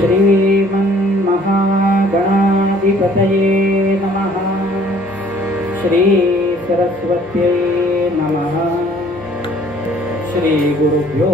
श्रीमन्महागणाधिपतये नमः। श्री सरस्वत्यै नमः। श्री गुरुभ्यो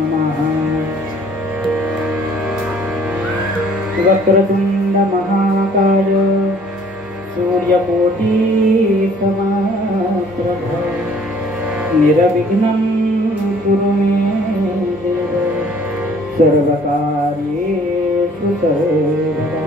नमः। वक्रतुंड महाकाय सूर्यकोटि समप्रभ निर्विघ्नं कुरु मे देव सर्वकार्येषु सर्वदा।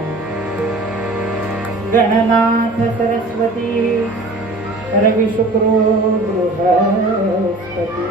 गणनाथ सरस्वती रविशुक्रो बृहस्पति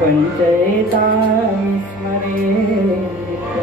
पंचैतां स्मरेत्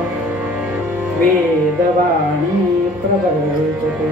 वेदवाणी प्रवर्तते।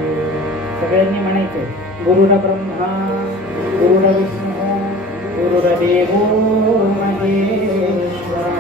सगळ्यांनी म्हणायचं गुरुर्ब्रह्मा गुरुर्विष्णू गुरुर्देवो महेश्वरः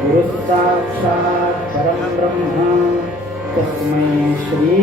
गुरुसाक्षात् परं ब्रह्म तस्मै श्री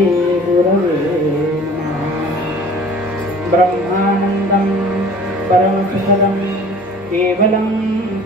गुरवे नमः। ब्रह्मानन्दं परमसुखदं केवलं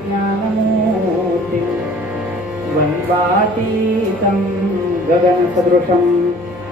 ज्ञानमूर्तिं वन्दातीतं गगनसदृशं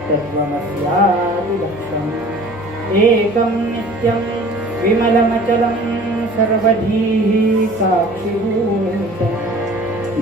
तत्त्वमस्यादिलक्ष्यम् एकं नित्यं विमलमचलं सर्वधीः साक्षिभूतं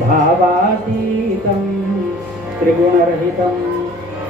भावातीतं त्रिगुणरहितं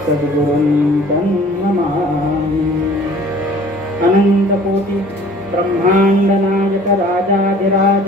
सद्गुरुं तं नमामि। अनन्तकोटि ब्रह्माण्डनायक राजाधिराज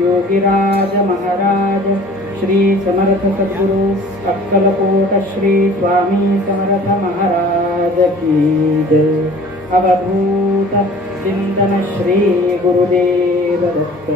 योगिराज महाराज श्री समर्थ सद्गुरु अक्कलकोट श्री स्वामी समर्थ महाराज की जय। अवधूत चिंतन श्री गुरुदेव दत्त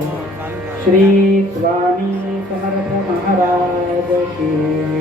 श्री स्वामी समर्थ महाराज की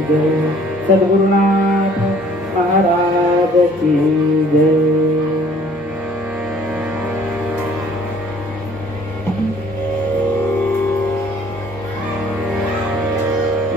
जय। सद्गुरुनाथ महाराज की जय।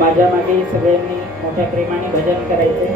माझ्या मागे सगळ्यांनी मोठ्या प्रेमाने भजन करायचे।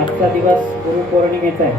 आजचा दिवस गुरुपौर्णिमेचा आहे,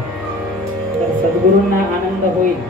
तर सद्गुरूंना आनंद होईल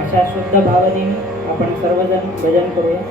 अशा शुद्ध भावनेने आपण सर्वजण भजन करूया।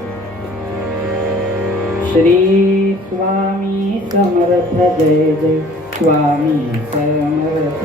श्री स्वामी समर्थ जय जय स्वामी समर्थ।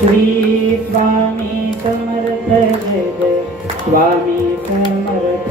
श्री स्वामी समर्थ जय जय स्वामी समर्थ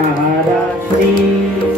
महाराज। श्री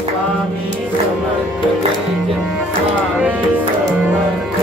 स्वामी समर्थ जय जय स्वामी समर्थ।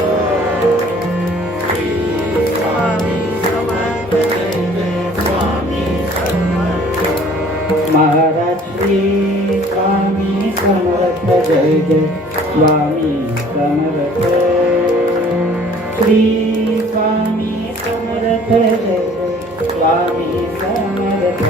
श्री स्वामी समर्थ जय जय स्वामी समर्थ महाराज। श्री स्वामी समर्थ जय जय स्वामी समर्थ। श्री स्वामी समर्थ जय जय स्वामी समर्थ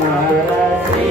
महाराज। श्री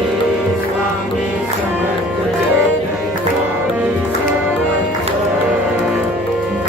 स्वामी समर्थ जय जय स्वामी समर्थ।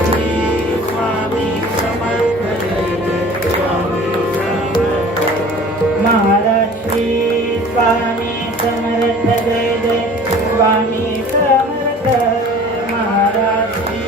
श्री स्वामी समर्थ जय जय स्वामी समर्थ महाराज। श्री स्वामी समर्थ जय जय स्वामी समर्थ महाराज। श्री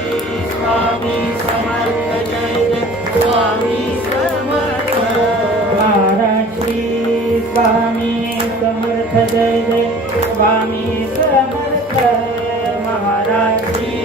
स्वामी समर्थ जय जय स्वामी समर्थ महाराज। श्री स्वामी समर्थ जय जय स्वामी समर्थ महाराज। श्री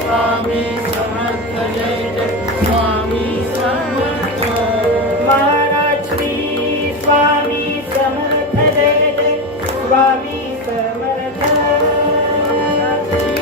स्वामी समर्थ जय जय स्वामी समर्थ महाराज। श्री स्वामी समर्थ जय जय स्वामी समर्थ। श्री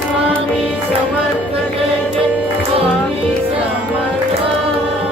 स्वामी समर्थ जय जय स्वामी समर्थ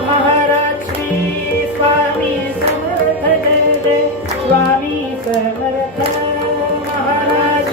महाराज। श्री स्वामी समर्थ जय जय स्वामी समर्थ महाराज।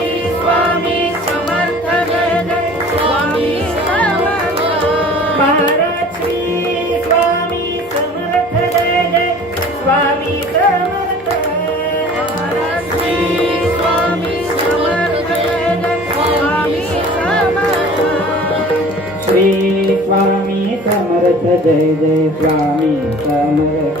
जय जय स्वामी समर्थ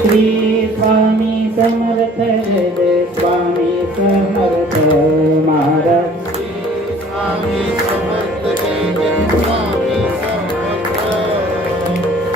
श्री स्वामी समर्थ जय जय स्वामी समर्थ महाराज स्वामी समर्थ जय जय स्वामी समर्थ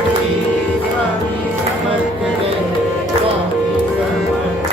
श्री स्वामी समर्थ जय जय स्वामी समर्थ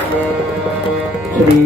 श्री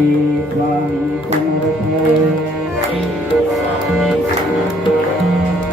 स्वामी समर्थ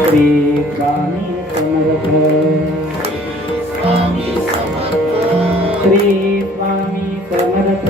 श्री स्वामी समर्थ स्वामी समर्थ श्री स्वामी समर्थ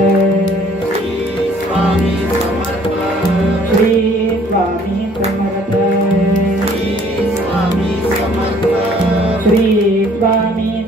स्वामी समर्थ श्री स्वामी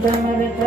समर्थ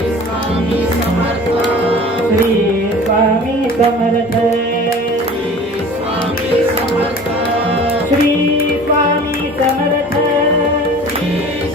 स्वामी समर्थ श्री स्वामी समर्थ स्वामी समर्थ श्री स्वामी समर्थ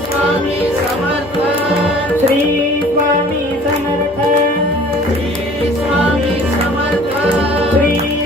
स्वामी समर्थ श्री स्वामी समर्थ स्वामी समर्थ श्री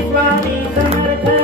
स्वामी समर्थ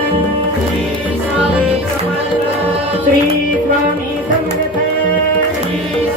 स्वामी समर्थ श्री स्वामी समर्थ स्वामी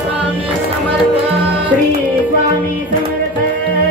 समर्थ श्री स्वामी समर्थ स्वामी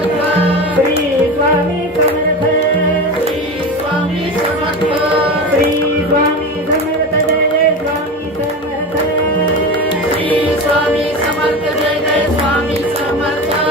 समर्थ श्री स्वामी समर्थ स्वामी समर्थ श्री स्वामी समर्थ स्वामी समर्थ श्री स्वामी समर्थ जय जय स्वामी समर्थ स्वामी समर्थ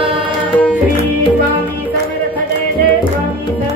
जय जय स्वामी समर्थ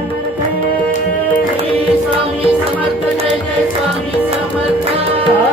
श्री स्वामी समर्थ जय जय स्वामी समर्थ स्वामी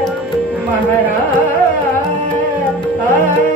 समर्थ जय जय स्वामी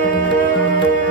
समर्थ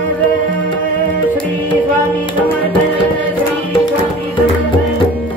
श्री स्वामी समर्थ श्री स्वामी समर्थ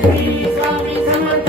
श्री स्वामी समर्थ श्री स्वामी समर्थ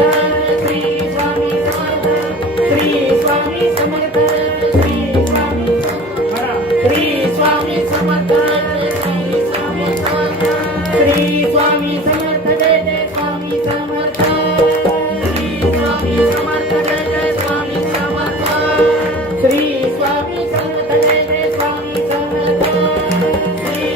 श्री स्वामी समर्थ श्री स्वामी श्री स्वामी समर्थ श्री स्वामी समर्थ श्री स्वामी समर्थ जय जय स्वामी समर्थ स्वामी समर्थ जय जय स्वामी समर्थ श्री स्वामी समर्थ जय जय स्वामी समर्थ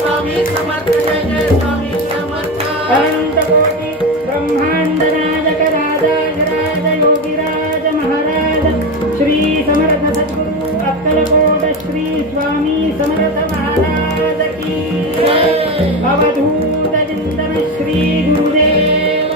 स्वामी समर्थ जय जय स्वामी समर्थ अनंत कोटि ब्रह्मांड नायक राजाधिराज योगिराज महाराज श्री समर्थ सद्गुरु अक्कलकोट श्री स्वामी समर्थ महाराज की अवधूत चिंतन श्री गुरुदेव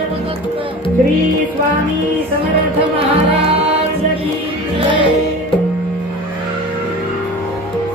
श्री स्वामी समर्थ महाराज की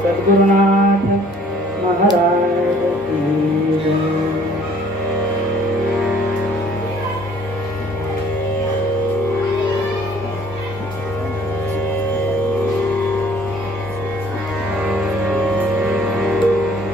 सद्गुरुनाथ महाराज की जय।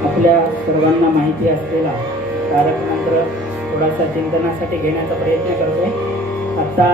आपल्या सर्वांना माहिती असलेला तारक मंत्र थोडासा चिंतनासाठी घेण्याचा प्रयत्न करतोय. आता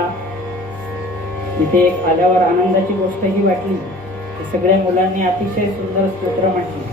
इथे एक आल्यावर आनंदाची गोष्ट ही वाटली की सगळ्या मुलांनी अतिशय सुंदर स्तोत्र म्हटली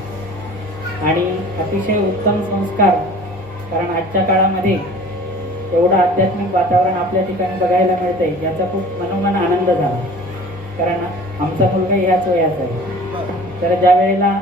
आणि अतिशय उत्तम संस्कार. कारण आजच्या काळामध्ये एवढं आध्यात्मिक वातावरण आपल्या ठिकाणी बघायला मिळतंय याचा खूप मनोमन आनंद झाला. कारण आमचा मुलगा ह्याच वयाचा आहे. तर ज्या वेळेला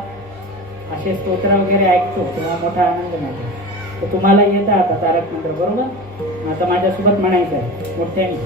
असे स्तोत्र वगैरे ऐकतो तेव्हा मोठा आनंद मिळतो. तर तुम्हाला येतं आता तारक मंत्र बरोबर. आता माझ्यासोबत म्हणायचं आहे मोठ्याने.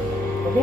ओके.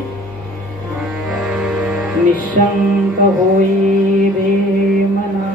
निशंक होई रे मना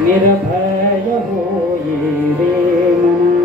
निर्भय होई रे मना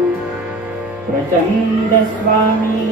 प्रचंड स्वामी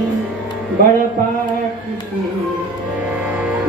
बळपाठी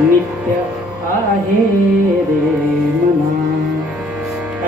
नित्य आहे रे मना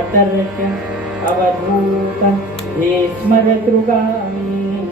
अतर्क अवधूत हे स्मरतृगामी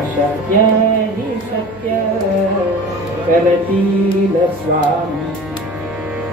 अशक्य हि शक्य करतील स्वामी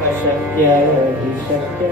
अशक्य हि शक्य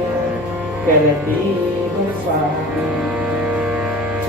करतील स्वामी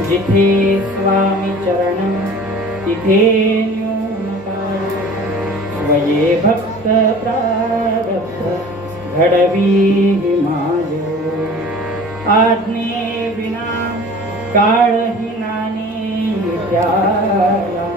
जिथे स्वामी चरण तिथे न्यूनता स्वये भक्त प्रारब्ध घडवी माझ आज्ञे विना काळही नाने त्याला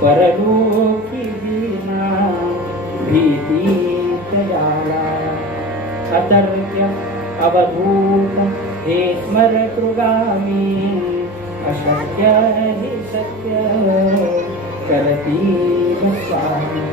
परलोकी भीतीत जाला अतर्क्य अवधूत हे स्मरतृगामी अशक्य हि सत्य करती स्वामी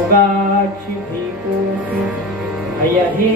उगाची भीकोसी भय हे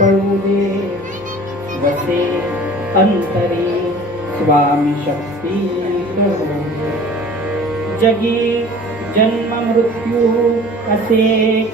पळू दे बसे अंतरी स्वामी शक्ती करू जगी जन्म मृत्यू असे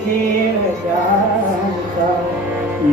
खेळ ज्यांचा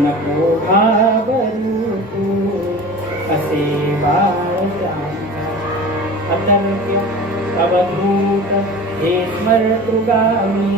नको घाबरू तू असे बाळ ज्यांचा अतर्क्य अवधूत हे स्मरतृगामी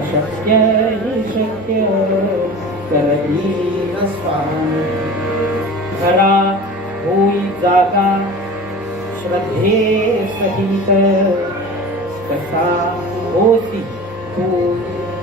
अशक्य हि शक्य करती स्वामी घरा होई जागा श्रद्धे सहित कसा होसी तू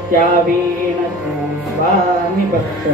त्यावेन तू स्वामी भक्त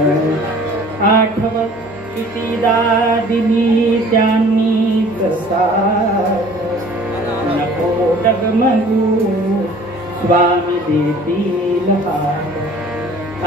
आठवत कितीदा दिली त्यांनी जसा नको डगमगू स्वामी देतील हात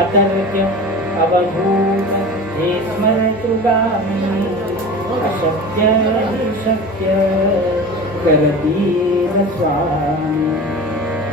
अतर्क्य अवधूत हे स्मरतृगामी अशक्य हि शक्य करतील स्वामी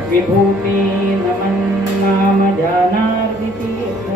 विभूती नमन नाम ध्यानार्दितीर्थ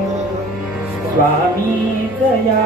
स्वामीच या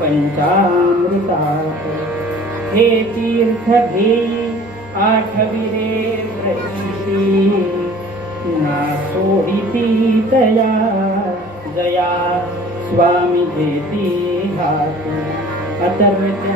पंचामृतात हे तीर्थ घेई आठविरे प्रचिती ना सोडिती तया जया स्वामी घेती हाती अतर्क्य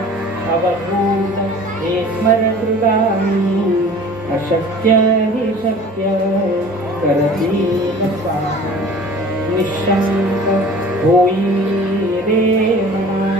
अवधूत हे स्मरतृगामी अशक्य हि शक्य करती स्वामी निशंक होई रे मना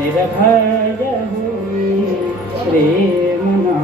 निर्भय होई रे मना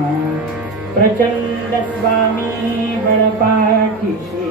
प्रचंड स्वामी बळपाठीशी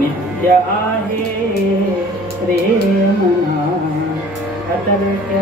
नित्य आहे रे मना अतर्क्य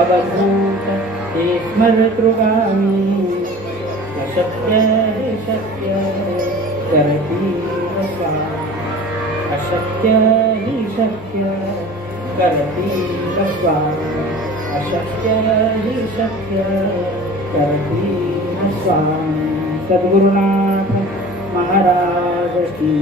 अवधूत हे स्मरतृगामी अशक्य हि शक्य करती स्वामी अशक्य हि शक्य करती स्वामी अशक्य हि शक्य करती स्वामी सद्गुरुनाथ महाराज की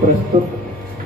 प्रस्तुत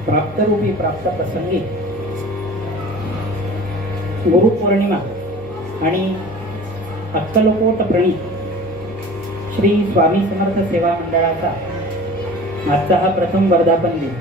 प्राप्तरूपी प्राप्त प्रसंगी गुरुपौर्णिमा आणि अक्कलकोट प्रणीत श्री स्वामी समर्थ सेवा मंडळाचा आजचा हा प्रथम वर्धापन दिन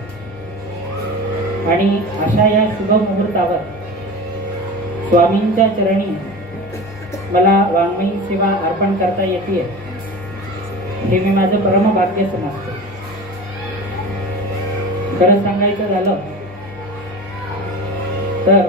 आणि अशा या शुभ मुहूर्तावर स्वामींच्या चरणी मला वाङ्मयी सेवा अर्पण करता येते हे मी माझं परमभाग्य समजतो. खरं सांगायचं झालं तर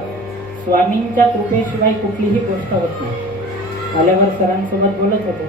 स्वामींच्या कृपेशिवाय कुठलीही गोष्ट होत नाही. आल्यावर सरांसोबत बोलत होतो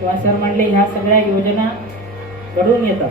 तेव्हा सर म्हणले ह्या सगळ्या योजना घडून येतात,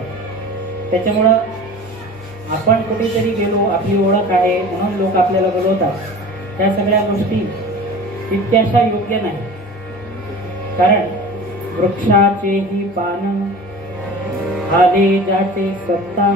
त्याच्यामुळं आपण कुठेतरी गेलो आपली ओळख आहे म्हणून लोक आपल्याला बोलवतात. ह्या सगळ्या गोष्टी तितक्याशा योग्य नाही. कारण वृक्षाचेही पान हाले ज्याचे सत्ता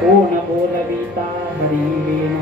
कोण बोलविता हरिवेण.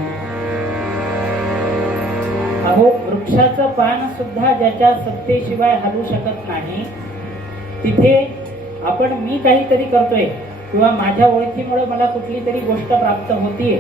अहो वृक्षाचं पान सुद्धा ज्याच्या सत्तेशिवाय हलू शकत नाही तिथे आपण मी काहीतरी करतोय किंवा माझ्या ओळखीमुळे मला कुठली तरी गोष्ट प्राप्त होतीये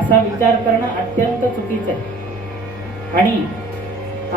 असा विचार करणं अत्यंत चुकीचं आहे. आणि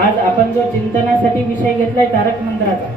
आज आपण जो चिंतनासाठी विषय घेतलाय तारक मंत्राचा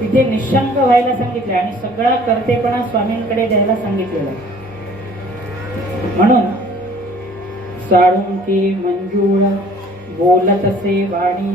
तिथे निशंक व्हायला सांगितलंय आणि सगळा कर्तेपणा स्वामींकडे द्यायला सांगितलेला आहे. म्हणून साळुंकी मंजूळ बोलतसे वाणी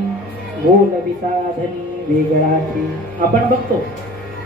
बोलविता धनी वेगळाची. आपण बघतो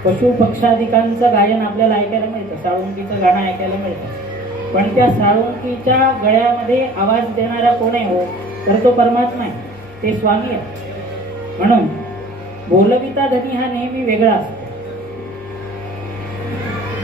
पशु पक्षादिकांचं गायन आपल्याला ऐकायला मिळतं, साळुंकीचं गाणं ऐकायला मिळतं, पण त्या साळुंकीच्या गळ्यामध्ये आवाज देणारा कोण आहे हो तर तो परमात्मा आहे, ते स्वामी आहे. म्हणून बोलविता धनी हा नेहमी वेगळा असतो.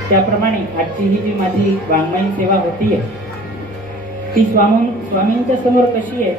त्याप्रमाणे आजची ही जी माझी वाङ्मयी सेवा होतीये ती स्वामींच्या समोर कशी आहे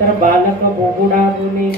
तर बालक बोबुडा बोले,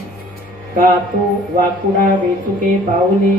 का तो वाकुडा वेचुके पावले,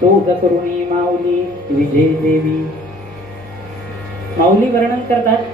शोध करुणी माऊली विजय देवी. माऊली वर्णन करतात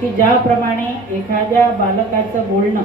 की ज्याप्रमाणे एखाद्या बालकाचं बोलणं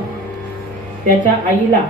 त्याच्या आईला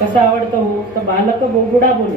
कसं आवडतं हो, तर बालक बोबडा बोले,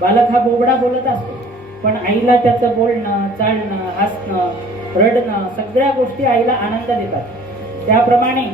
बालक हा बोबडा बोलत असतो, पण आईला त्याचं बोलणं, चालणं, हसणं, रडणं सगळ्या गोष्टी आईला आनंद देतात. त्याप्रमाणे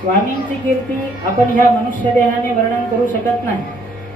स्वामींची कीर्ती आपण ह्या मनुष्य देहाने वर्णन करू शकत नाही,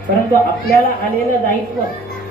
परंतु आपल्याला आलेलं दायित्व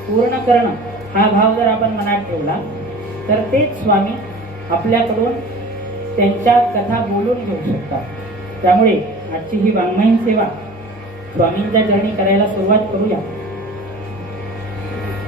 पूर्ण करणं हा भाव जर आपण मनात ठेवला तर तेच स्वामी आपल्याकडून त्यांच्या कथा बोलून घेऊ शकतात. त्यामुळे आजची ही वाङ्मयीन सेवा स्वामींच्या चरणी करायला सुरुवात करूया.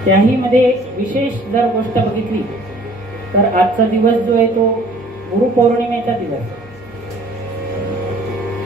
त्याही मध्ये विशेष जर गोष्ट बघितली तर आजचा दिवस जो आहे तो गुरुपौर्णिमेचा दिवस.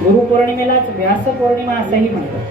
गुरुपौर्णिमेलाच व्यास पौर्णिमा असंही म्हणतात.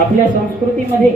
आपल्या संस्कृतीमध्ये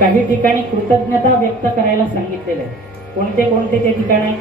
काही ठिकाणी कृतज्ञता व्यक्त करायला सांगितलेलं आहे. कोणते कोणते ते ठिकाण आहे?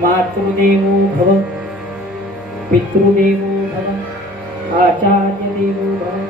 मातृदेवो भव, पितृदेवो भव, आचार्य देवो भव,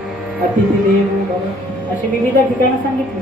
अतिथी देवो भव, अशी विविध ठिकाणं सांगितली.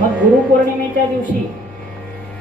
मग गुरुपौर्णिमेच्या दिवशी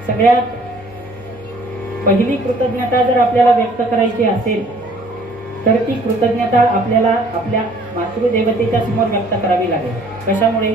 सगळ्यात पहिली कृतज्ञता जर आपल्याला व्यक्त करायची असेल तर ती कृतज्ञता आपल्याला आपल्या मातृदेवतेच्या समोर व्यक्त करावी लागेल. कशामुळे?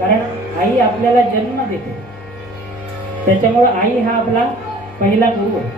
कारण आई आपल्याला जन्म देते, त्याच्यामुळे आई हा आपला पहिला गुरु आहे.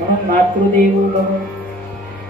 म्हणून मातृदेवो भव,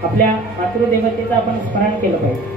आपल्या मातृदेवतेचं आपण स्मरण केलं पाहिजे.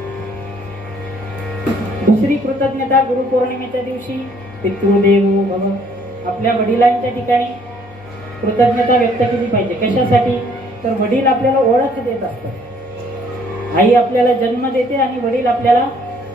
दुसरी कृतज्ञता गुरुपौर्णिमेच्या दिवशी पितृदेवो भव, आपल्या वडिलांच्या ठिकाणी कृतज्ञता व्यक्त केली पाहिजे. कशासाठी? तर वडील आपल्याला ओळख देत असतात. आई आपल्याला जन्म देते आणि वडील आपल्याला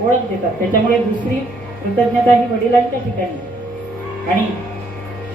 ओळख देतात, त्याच्यामुळे दुसरी कृतज्ञता ही वडिलांच्या ठिकाणी. आणि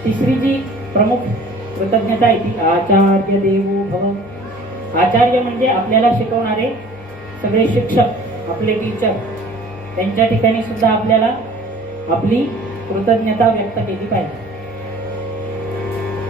तिसरी जी प्रमुख कृतज्ञता आहे ती आचार्य देवो भव. आचार्य म्हणजे आपल्याला शिकवणारे सगळे शिक्षक, आपले टीचर, त्यांच्या ठिकाणी सुद्धा आपल्याला आपली कृतज्ञता व्यक्त केली पाहिजे.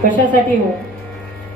कशासाठी हो?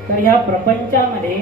तर ह्या प्रपंचामध्ये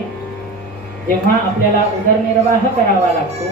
जेव्हा आपल्याला उदरनिर्वाह करावा लागतो,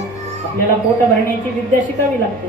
आपल्याला पोट भरण्याची विद्या शिकावी लागते.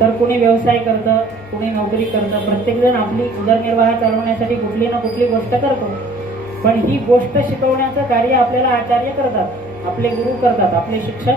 तर कुणी व्यवसाय करतं, कुणी नोकरी करतं, प्रत्येकजण आपली उदरनिर्वाह चालवण्यासाठी कुठली ना कुठली गोष्ट करतो. पण ही गोष्ट शिकवण्याचं कार्य आपल्याला आचार्य करतात, आपले गुरु करतात, आपले शिक्षक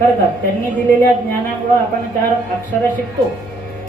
करतात. त्यांनी दिलेल्या ज्ञानामुळे आपण 4 अक्षरं शिकतो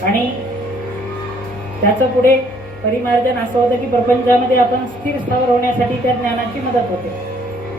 आणि त्याचं पुढे परिमार्जन असं होतं की प्रपंचामध्ये आपण स्थिर स्थावर होण्यासाठी त्या ज्ञानाची मदत होते.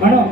म्हणून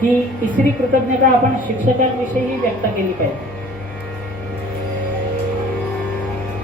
ही तिसरी कृतज्ञता आपण शिक्षकांविषयी व्यक्त केली पाहिजे.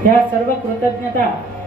ह्या सर्व कृतज्ञता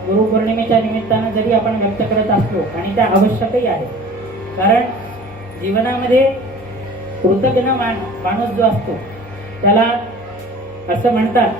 गुरुपौर्णिमेच्या निमित्तानं जरी आपण व्यक्त करत असलो आणि त्या आवश्यकही आहेत, कारण जीवनामध्ये कृतज्ञ माणूस जो असतो त्याला असं म्हणतात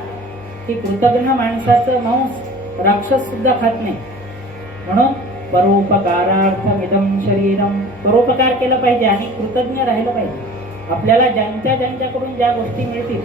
की कृतज्ञ माणसाचं मांस राक्षस सुद्धा खात नाही. म्हणून परोपकारार्थमिदं शरीरम, परोपकार केला पाहिजे आणि कृतज्ञ राहिलं पाहिजे. आपल्याला ज्यांच्याकडून ज्या गोष्टी मिळतील,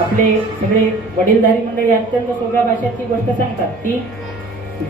आपले सगळे वडीलधारी मंडळी अत्यंत सोप्या भाषेत ती गोष्ट सांगतात, ती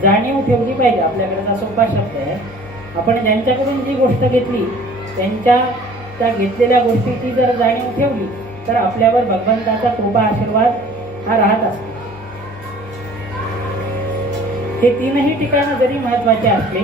जाणीव ठेवली पाहिजे. आपल्याकडे सोपा शब्द आहे. आपण ज्यांच्याकडून जी गोष्ट घेतली त्यांच्या त्या घेतलेल्या गोष्टीची जर जाणीव ठेवली तर आपल्यावर भगवंताचा कृपा आशीर्वाद हा राहत असतो. हे तीनही ठिकाणं जरी महत्वाचे असले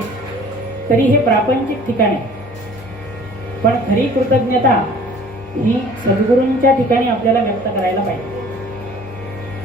तरी हे प्रापंचिक ठिकाण आहे. पण खरी कृतज्ञता ही सद्गुरूंच्या ठिकाणी आपल्याला व्यक्त करायला पाहिजे.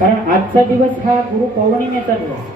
कारण आजचा दिवस हा गुरु पौर्णिमेचा दिवस.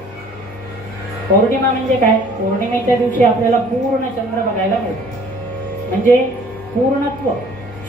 पौर्णिमा म्हणजे काय? पौर्णिमेच्या दिवशी आपल्याला पूर्ण चंद्र बघायला मिळतो. म्हणजे पूर्णत्व,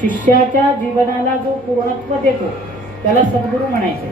शिष्याच्या जीवनाला जो पूर्णत्व देतो त्याला सद्गुरू म्हणायचे.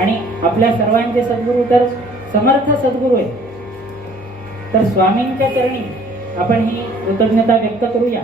आणि आपल्या सर्वांचे सद्गुरू तर समर्थ सद्गुरू आहे. तर स्वामींच्या चरणी आपण ही कृतज्ञता व्यक्त करूया,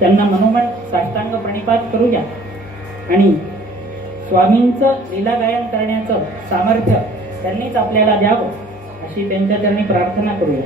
त्यांना मनोमन साष्टांग प्रणिपात करूया आणि स्वामींचं लीला गायन करण्याचं सामर्थ्य त्यांनीच आपल्याला द्यावं अशी त्यांच्या चरणी प्रार्थना करूया.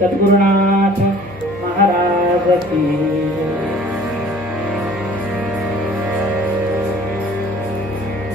सद्गुरुनाथ महाराज की.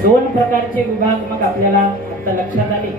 दोन प्रकारचे विभाग मग आपल्याला आता लक्षात आले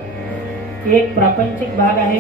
की एक प्रापंचिक भाग आहे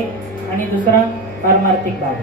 आणि दुसरा पारमार्थिक भाग.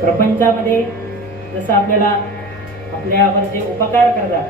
प्रपंचामध्ये जसं आपल्याला आपल्यावर जे उपकार करतात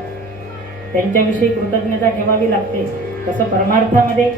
त्यांच्याविषयी कृतज्ञता ठेवावी लागते, तसं परमार्थामध्ये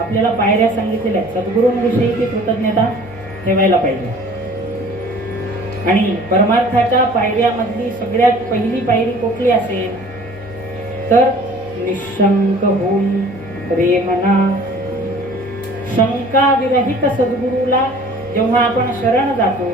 आपल्याला पायऱ्या सांगितलेल्या आहेत, सद्गुरूंविषयीची कृतज्ञता ठेवायला पाहिजे. आणि परमार्थाच्या पायऱ्यामधली सगळ्यात पहिली पायरी कुठली असेल तर निशंक होई रे मना. शंका विरहित सद्गुरूला जेव्हा आपण शरण जातो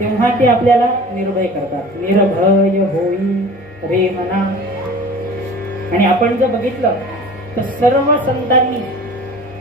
तेव्हा ते आपल्याला निर्भय करतात. निर्भय होई रे मना. आणि आपण जर बघितलं तर सर्व संतांनी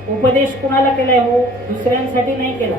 उपदेश कुणाला केलाय हो? दुसऱ्यांसाठी नाही केला.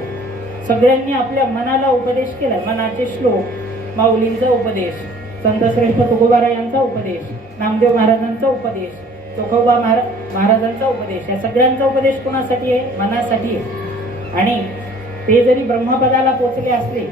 सगळ्यांनी आपल्या मनाला उपदेश केलाय. मनाचे श्लोक, माऊलींचा उपदेश, संतश्रेष्ठ तुकोबाराय यांचा उपदेश, नामदेव महाराजांचा उपदेश, चोखोबा महाराजांचा उपदेश, या सगळ्यांचा उपदेश कोणासाठी आहे? मनासाठी आहे. आणि ते जरी ब्रह्मपदाला पोचले असले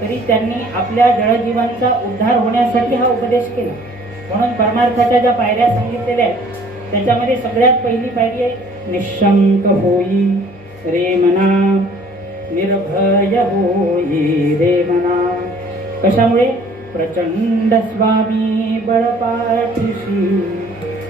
तरी त्यांनी आपल्या जडजीवांचा उद्धार होण्यासाठी हा उपदेश केला. म्हणून परमार्थाच्या ज्या पायऱ्या सांगितलेल्या आहेत त्याच्यामध्ये सगळ्यात पहिली पायरी आहे निशंक होई रे मना. निर्भय होई रे मना. कशामुळे? प्रचंड स्वामी बळपाठीशी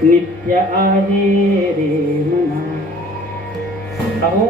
नित्य आहे रे मना. अहो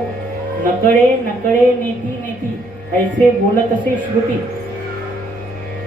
नकळे नकळे नेती नेती ऐसे बोलत असे श्रुती.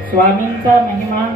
स्वामींचा महिमा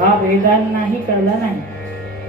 हा वेदांनाही कळला नाही.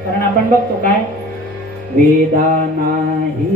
कारण आपण बघतो काय, वेदांनाही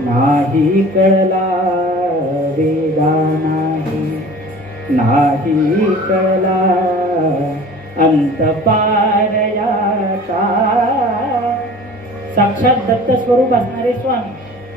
नाही कळला, वेदांनाही नाही कळला अंत पारयाचा. साक्षात दत्त स्वरूप असणारे स्वामी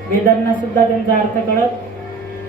वेदांना सुद्धा त्यांचा अर्थ कळत,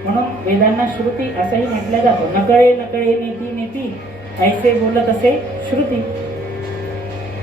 म्हणून वेदांना श्रुती असंही म्हटलं जातं. नकळे नकळे नेती नेती ऐसे बोलत असे श्रुती.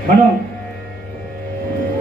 म्हणून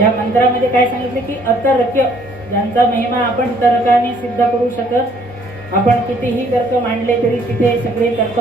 या मंत्रामध्ये काय सांगितले की अतर्क्य, ज्यांचा महिमा आपण तर्काने सिद्ध करू शकत, आपण कितीही तर्क मांडले तरी तिथे सगळे तर्क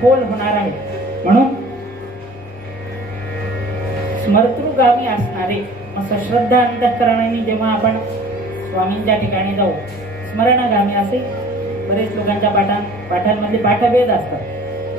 फोल होणार आहे. म्हणून स्मर्तृगामी असणारे सश्रद्धा अंतःकरणाने जेव्हा आपण स्वामींच्या ठिकाणी जाऊ, स्मरणगामी असे बरेच लोकांच्या पाठांमध्ये पाठभेद असतात.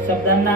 शब्दांना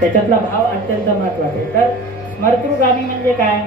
त्याच्यातला भाव अत्यंत महत्वाचा आहे. तर स्मर्तृगामी म्हणजे काय?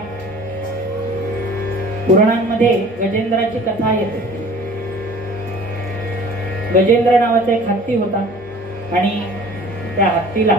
पुराणांमध्ये गजेंद्राची कथा येते. गजेंद्र नावाचा एक हत्ती होता आणि त्या हत्तीला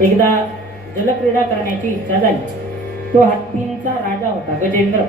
एकदा जलक्रीडा करण्याची इच्छा झाली. तो हत्तींचा राजा होता गजेंद्र.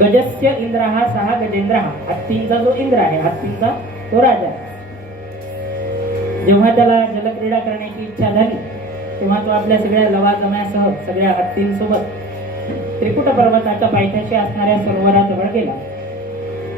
गजस्य इंद्र हा सहा गजेंद्र, हा हत्तींचा जो इंद्र आहे, हत्तींचा तो राजा. जेव्हा त्याला जलक्रीडा करण्याची इच्छा झाली तेव्हा तो आपल्या सगळ्या लवाजम्यासह सगळ्या हत्तींसोबत त्रिकुट पर्वताच्या पायथ्याशी असणाऱ्या सरोवराजवळ गेला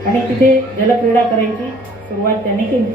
आणि तिथे जलक्रीडा करायची सुरुवात त्याने केली.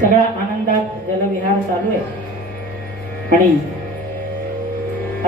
सगळा आनंदात जलविहार चालू आहे. आणि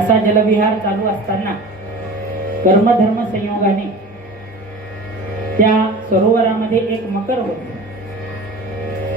असा जलविहार चालू असताना कर्मधर्म संयोगाने त्या सरोवरामध्ये एक मकर होती.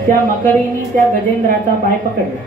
त्या मकरीने त्या गजेंद्राचा पाय पकडला.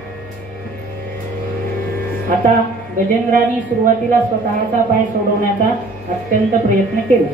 आता गजेंद्राने सुरुवातीला स्वतःचा पाय सोडवण्याचा अत्यंत प्रयत्न केला,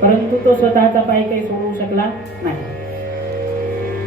परंतु तो स्वतःचा पाय काही सोडवू शकला नाही.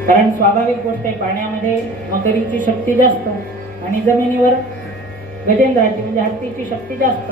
कारण स्वाभाविक गोष्ट आहे, पाण्यामध्ये मकरीची शक्ती जास्त आणि जमिनीवर गजेंद्राची म्हणजे हत्तीची शक्ती जास्त.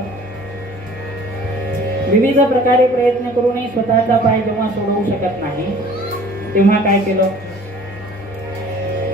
विविध प्रकारे प्रयत्न करूनही स्वतःचा पाय जेव्हा सोडवू शकत नाही तेव्हा काय केलं,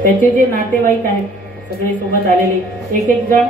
त्याचे जे नातेवाईक आहेत सगळे सोबत आलेले एक एक जण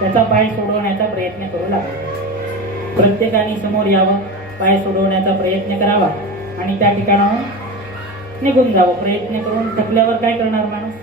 त्याचा पाय सोडवण्याचा प्रयत्न करू लागले. प्रत्येकाने समोर यावं, पाय सोडवण्याचा प्रयत्न करावा आणि त्या ठिकाणाहून निघून जावं. प्रयत्न करून थकल्यावर काय करणार माणूस?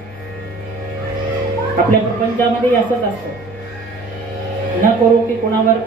आपल्या प्रपंचामध्ये असंच असतं. न करू की कोणावर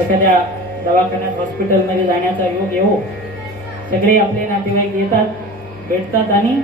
एखाद्या दवाखान्यात हॉस्पिटलमध्ये जाण्याचा योग येवो, सगळे आपले नातेवाईक येतात, भेटतात आणि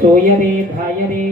सोय रे धाय रे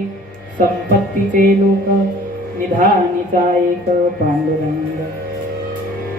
संपत्तीचे लोक निधानीचा एक पांडुरंग.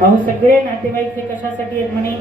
अहो सगळे नातेवाईक हे कशासाठी आहेत म्हणे?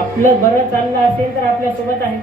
आपलं बरं चाललं असेल तर आपल्या सोबत आहे,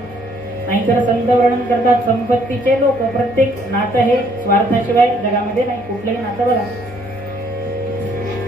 नाहीतर संत वर्णन करतात संपत्तीचे लोक. प्रत्येक नातं हे स्वार्थाशिवाय जगामध्ये नाही, कुठलंही नातं बघा.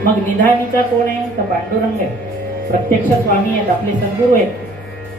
मग निधानीचा कोण आहे तर पांडुरंग आहे, प्रत्यक्ष स्वामी आहेत, आपले सद्गुरू आहेत.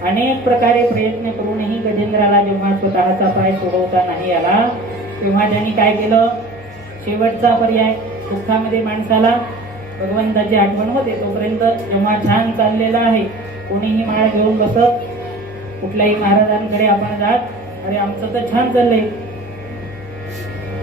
अनेक प्रकारे प्रयत्न करूनही गजेंद्राला जेव्हा स्वतःचा पाय सोडवता नाही आला तेव्हा त्यांनी काय केलं, शेवटचा पर्याय, दुःखामध्ये माणसाला भगवंताची आठवण होते तोपर्यंत जेव्हा छान चाललेला आहे, कोणीही माळा घेऊन बसत, कुठल्याही महाराजांकडे आपण जात, अरे आमचं तर छान चाललंय,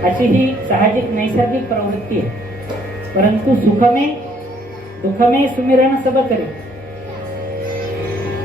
अशी ही साहजिक नैसर्गिक प्रवृत्ती आहे. परंतु सुखमे दुःखमे सुमिरण सब करे,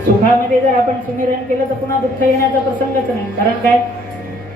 सुखामध्ये जर आपण सुमिरण केलं तर पुन्हा दुःख येण्याचा प्रसंगच नाही. कारण काय,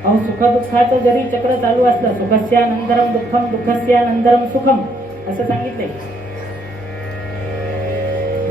अहो सुख दुःखाचं जरी चक्र चालू असलं, सुखस्यानंतरम दुःखम दुःखस्यानंतरम सुखम असं सांगितलंय,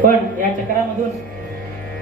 पण या चक्रामधून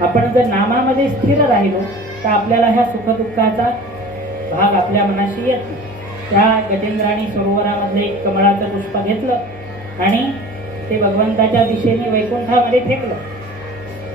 आपण जर नामामध्ये स्थिर राहिलो तर आपल्याला ह्या सुखदुःखाचा भाग आपल्या मनाशी येत नाही. त्या गजेंद्राने सरोवरामधले एक कमळाचं पुष्प घेतलं आणि ते भगवंताच्या दिशेने वैकुंठामध्ये फेकलं.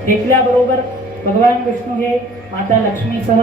फेकल्याबरोबर भगवान विष्णू हे माता लक्ष्मीसह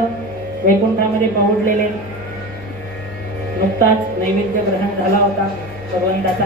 वैकुंठामध्ये पहुडलेले, नुकताच नैवेद्य ग्रहण झाला होता भगवंताचा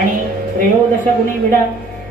आणि त्रयोदश गुणी विडा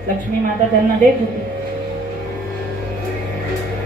लक्ष्मी माता त्यांना देत होती.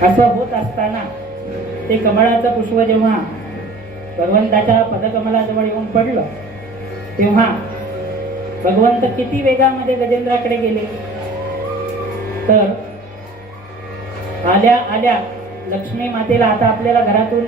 असं होत असताना ते कमळाचं पुष्प जेव्हा भगवंताच्या पदकमलाजवळ येऊन पडलं तेव्हा भगवंत किती वेगामध्ये गजेंद्राकडे गेले, तर आल्या आल्या लक्ष्मी मातेला, आता आपल्याला घरातून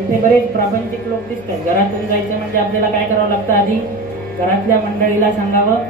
इथे बरेच प्रापंचिक लोक दिसतात, घरातून जायचं म्हणजे आपल्याला काय करावं लागतं, आधी घरातल्या मंडळीला सांगावं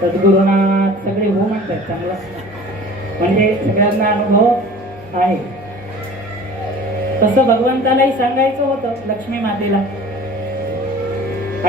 सद्गुरुनाथ, सगळे हो म्हणतात, चांगलं म्हणजे सगळ्यांना अनुभव आहे. तसं भगवंतालाही सांगायचं होतं लक्ष्मी मातेला,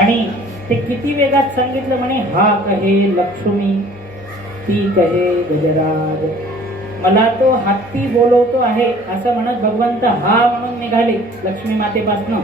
आणि ते किती वेगात सांगितलं म्हणे, हा कहे लक्ष्मी ती कहे गजराज, मला तो हत्ती बोलवतो आहे असं म्हणत भगवंत हा म्हणून निघाले लक्ष्मी मातेपासनं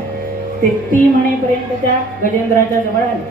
ते ती म्हणेपर्यंत त्या गजेंद्राच्या जवळ आले.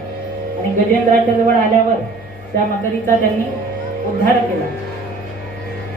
आणि गजेंद्राच्या जवळ आल्यावर त्या मकरीचा त्यांनी उद्धार केला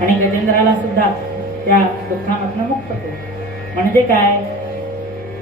आणि गजेंद्राला सुद्धा त्या दुःखामधनं मुक्त केलं. म्हणजे काय,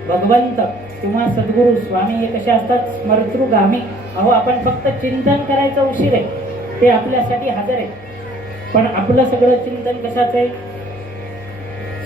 भगवंत किंवा सद्गुरू स्वामी हे कसे असतात, स्मर्तृगामी. अहो आपण फक्त चिंतन करायचं उशीर आहे, ते आपल्यासाठी हजर आहे, पण आपलं सगळं चिंतन कशाचं आहे,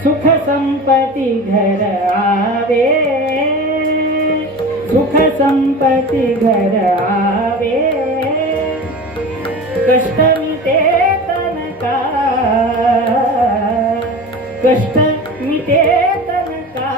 सुख संपत्ती घर आवे, सुख संपत्ती घर आवे, कष्ट मिटे तन का, कष्ट मिटे तन का,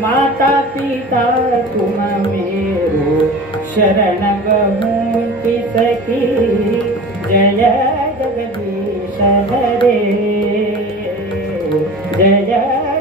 माता पिता तुम मेरो शरण गहूँ सखी, जय जगदीश हरे, जय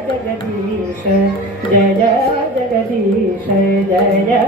जगदीश, जय जगदीश, जय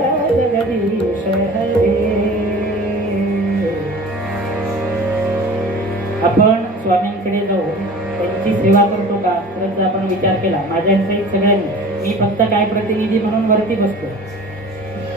जगदीश हरे. आपण स्वामींकडे जाऊन त्यांची सेवा करतो का, खरंच आपण विचार केला माझ्या सहित सगळ्यांनी, मी फक्त काय प्रतिनिधी म्हणून वरती बसतो.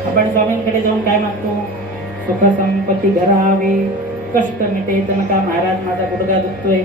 आपण स्वामींकडे जाऊन काय मागतो, सुख संपत्ती घरावे, कष्ट मिटे तन का, महाराज माझा गुडघा दुखतोय,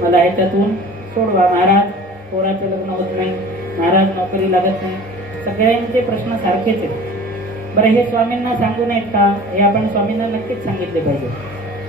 मला ह्याच्यातून सोडवा, महाराज पोराचं लग्न होत नाही, महाराज नोकरी लागत नाही. सगळ्यांचे प्रश्न सारखेच आहेत. बरं हे स्वामींना सांगू नयेत का, हे आपण स्वामींना नक्कीच सांगितले पाहिजे.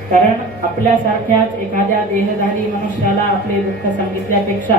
कारण आपल्यासारख्याच एखाद्या देहधारी मनुष्याला आपले दुःख सांगितल्यापेक्षा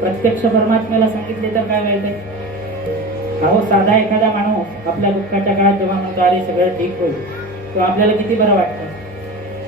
प्रत्यक्ष परमात्म्याला सांगितले तर काय वाईट आहे. अहो साधा एखादा माणूस आपल्या दुःखाच्या काळात जेव्हा म्हणतो अरे सगळं ठीक होईल, तेव्हा आपल्याला किती बरं वाटतं.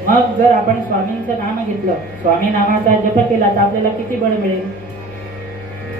मग जर आपण स्वामींचं नाम घेतलं, स्वामी नामाचा जप केला तर आपल्याला किती बळ मिळेल.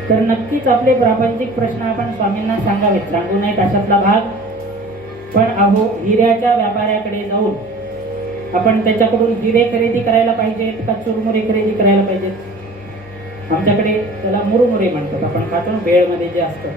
तर नक्कीच आपले प्रापंचिक प्रश्न आपण स्वामींना सांगावेत, सांगू नयेत अशातला भाग. पण अहो हिऱ्याच्या व्यापाऱ्याकडे जाऊन आपण त्याच्याकडून हिरे खरेदी करायला पाहिजेत का चुरमुरे खरेदी करायला पाहिजेत. आमच्याकडे त्याला मुरमुरे म्हणतात, आपण खातो भेळमध्ये जे असतं.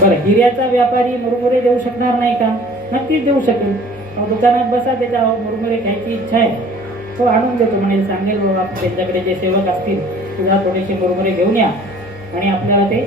बरं हिऱ्याचा व्यापारी मुरमुरे देऊ शकणार नाही का, नक्कीच देऊ शकेल. दुकानात बसा, त्याच्या मुरमुरे खायची इच्छा आहे, तो आणून देतो म्हणेल, सांगेल बाबा त्यांच्याकडे जे सेवक असतील तुझा थोडेसे मुरमुरे घेऊन या आणि आपल्याला ते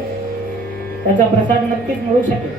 त्याचा प्रसाद नक्कीच मिळू शकेल.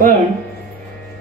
पण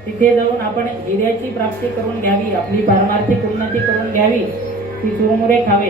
तिथे जाऊन आपण हिऱ्याची प्राप्ती करून घ्यावी, आपली पारमार्थिक उन्नती करून घ्यावी, ती चुरमुरे खावे,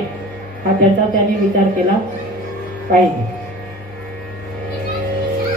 हा त्याचा त्याने विचार केला पाहिजे.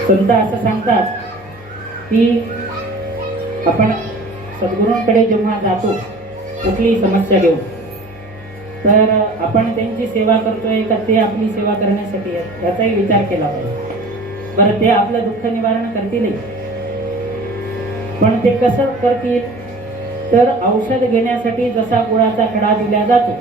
संत असं सांगतात की आपण सद्गुरूंकडे जेव्हा जातो कुठलीही समस्या घेऊन, तर आपण त्यांची सेवा करतोय का ते आपली सेवा करण्यासाठी आहेत याचाही विचार केला पाहिजे. बरं, ते आपलं दुःख निवारण करतीलही, पण ते कसं करतील, तर औषध घेण्यासाठी जसा गुळाचा खडा दिला जातो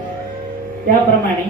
त्याप्रमाणे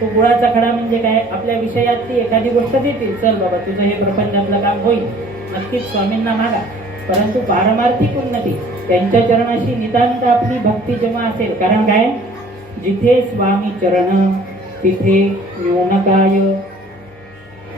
तो गुळाचा खडा म्हणजे काय, आपल्या विषयातली एखादी गोष्ट देतील, चल बाबा तुझं हे प्रपंचातलं काम होईल, नक्कीच स्वामींना मागा. परंतु पारमार्थिक उन्नती त्यांच्या चरणाशी नितांत आपली भक्ती जेव्हा असेल, कारण काय, जिथे स्वामी चरण तिथे न्यूनकाय.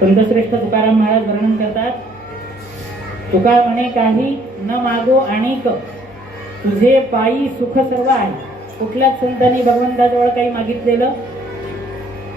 संतश्रेष्ठ तुकाराम महाराज वर्णन करतात, तुका म्हणे काही न मागो अनेक, तुझे पायी सुख सर्व आहे. कुठल्याच संतांनी भगवंताजवळ काही मागितलेलं,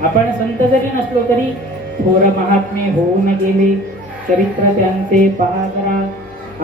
आपण संत जरी नसलो तरी थोर महात्मे होऊन गेले, चरित्र त्यांचे पहा करा,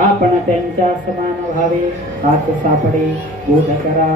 आपण त्यांच्या समान व्हावे, हात सापडे बोध करा.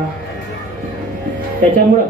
त्याच्यामुळं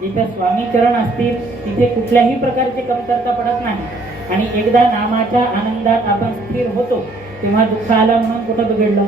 जिथे स्वामी चरण असतील तिथे कुठल्याही प्रकारची कमतरता पडत नाही. आणि एकदा नामाच्या आनंदात आपण स्थिर होतो तेव्हा दुःख आला म्हणून कुठं बिघडलं,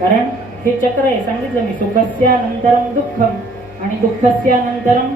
कारण हे चक्र आहे. सांगितलं मी, सुखस्यानंतरम दुःखम आणि दुःखस्यानंतरम.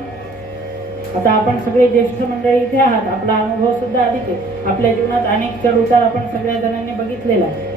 आता आपण सगळे ज्येष्ठ मंडळी इथे आहात, आपला अनुभव सुद्धा अधिक आहे. आपल्या जीवनात अनेक चढ उतार आपण सगळ्या जणांनी बघितलेला आहे.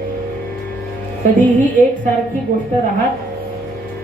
कधीही एक सारखी गोष्ट राहत,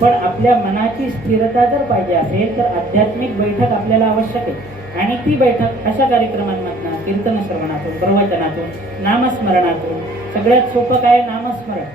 पण आपल्या मनाची स्थिरता जर पाहिजे असेल तर आध्यात्मिक बैठक आपल्याला आवश्यक आहे. आणि ती बैठक अशा कार्यक्रमांमधून, कीर्तन श्रवणातून, प्रवचनातून, नामस्मरणातून. सगळ्यात सोपं काय, नामस्मरण.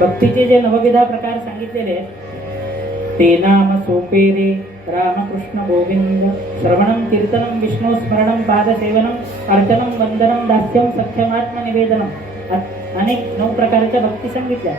भक्तीचे जे नवविधा प्रकार सांगितलेले आहेत ते नाम सोपे रे, रामकृष्ण गोविंद, श्रवणम कीर्तनम विष्णू स्मरणम पादसेवनम अर्चनम वंदनम दास्यम सख्यमात्म निवेदनम. अनेक 9 प्रकारच्या भक्ती सांगितल्या,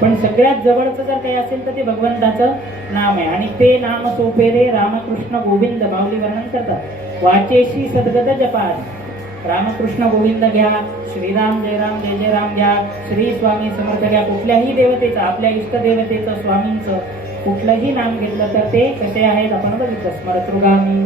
पण सगळ्यात जवळचं जर काही असेल तर ते भगवंताचं नाम आहे. आणि ते नाम सोपे रे रामकृष्ण गोविंद माऊली वर्णन करतात, वाचेशी सद्गत जपात. रामकृष्ण गोविंद घ्या, श्रीराम जय राम जय जय राम घ्या, श्री स्वामी समर्थ घ्या. कुठल्याही देवतेचं, आपल्या इष्ट देवतेचं, स्वामींचं कुठलंही नाम घेतलं तर ते कसे आहेत आपण बघितलं, स्मरतृगामी.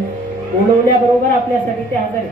बोलवल्याबरोबर आपल्यासाठी ते हजर आहे.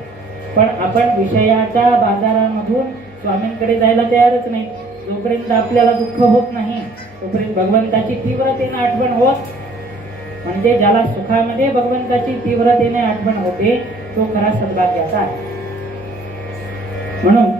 पण आपण विषयाच्या बाजारामधून स्वामींकडे जायला तयारच नाही. जोपर्यंत आपल्याला दुःख होत नाही तोपर्यंत भगवंताची तीव्रतेने आठवण होत, म्हणजे ज्याला सुखामध्ये भगवंताची तीव्रतेने आठवण होते तो खरा सद्भाग्याचा आहे. म्हणून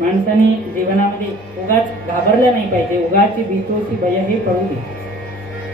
माणसाने जीवनामध्ये उगाच घाबरलं नाही पाहिजे. उगाची भीतोसी भय हे पडू दे.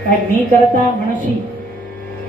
काय मी करता म्हणशी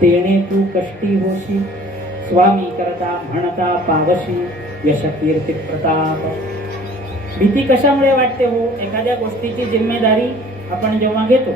तेणे तू कष्टी होशी, स्वामी करता म्हणता पावशी, यश कीर्ती प्रताप. भीती कशामुळे वाटते हो, एखाद्या गोष्टीची जिम्मेदारी आपण जेव्हा घेतो.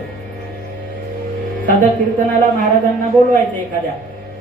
साधं कीर्तनाला महाराजांना बोलवायचं, एखाद्या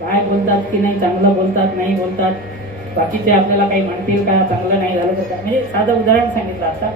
काय बोलतात की नाही, चांगलं बोलतात नाही बोलतात, बाकीचे आपल्याला काही म्हणतील का, चांगलं नाही झालं तर, म्हणजे साधं उदाहरण सांगितलं. आता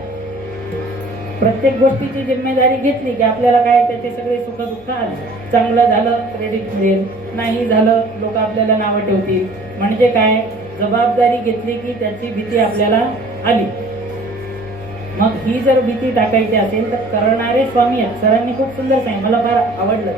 प्रत्येक गोष्टीची जिम्मेदारी घेतली की आपल्याला काय, त्याचे सगळे सुख दुःख आले. चांगलं झालं क्रेडिट मिळेल, नाही झालं लोक आपल्याला नावं ठेवतील. म्हणजे काय, जबाबदारी घेतली की त्याची भीती आपल्याला आली. मग ही जर भीती टाकायची असेल तर करणारे स्वामी आहेत. सरांनी खूप सुंदर सांगितलं, मला फार आवडलं.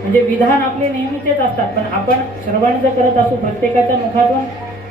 म्हणजे विधान आपले नेहमीचेच असतात, पण आपण श्रवण जर करत असू प्रत्येकाच्या मुखातून,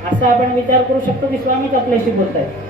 असा आपण विचार करू शकतो की स्वामीच आपल्याशी बोलतायत.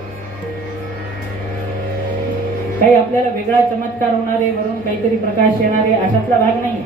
काही आपल्याला वेगळा चमत्कार होणारे, वरून काहीतरी प्रकाश येणारे, अशातला भाग नाही.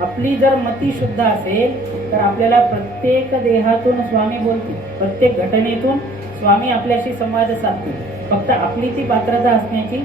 आपली जर मती शुद्ध असेल तर आपल्याला प्रत्येक देहातून स्वामी बोलतील, प्रत्येक घटनेतून स्वामी आपल्याशी संवाद साधतील. फक्त आपली ती पात्रता असण्याची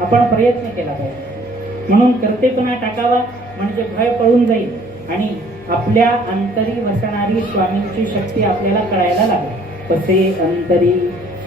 आपण प्रयत्न केला पाहिजे. म्हणून कर्तेपणा टाकावा, म्हणजे भय पळून जाईल आणि आपल्या अंतरी वसणारी स्वामींची शक्ती आपल्याला कळायला लागेल. कसे अंतरी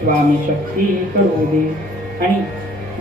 स्वामी शक्ती करू दे. आणि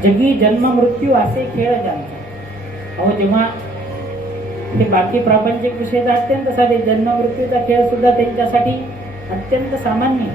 जगी जन्म मृत्यू असे खेळ ज्यांचा, अहो जेव्हा हे बाकी प्रापंचिक विषय अत्यंत साधे, जन्म मृत्यूचा खेळ सुद्धा त्यांच्यासाठी अत्यंत सामान्य.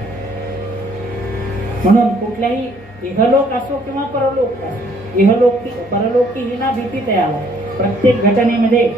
म्हणून कुठल्याही इहलोक असो किंवा परलोक असो, इहलोकी परलोकी ही ना भीती तयार. प्रत्येक घटनेमध्ये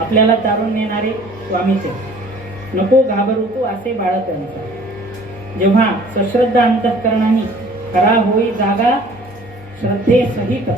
आपल्याला तारून नेणारे स्वामीचे. नको घाबरू तू असे बाळकांचा. जेव्हा सश्रद्धा अंतःकरणाने खरा होई जागा श्रद्धे सहित,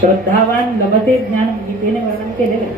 श्रद्धावान लभते ज्ञान, गीतेने वर्णन केलेले.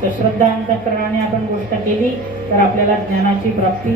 सश्रद्धा अंतःकरणाने आपण गोष्ट केली तर आपल्याला ज्ञानाची प्राप्ती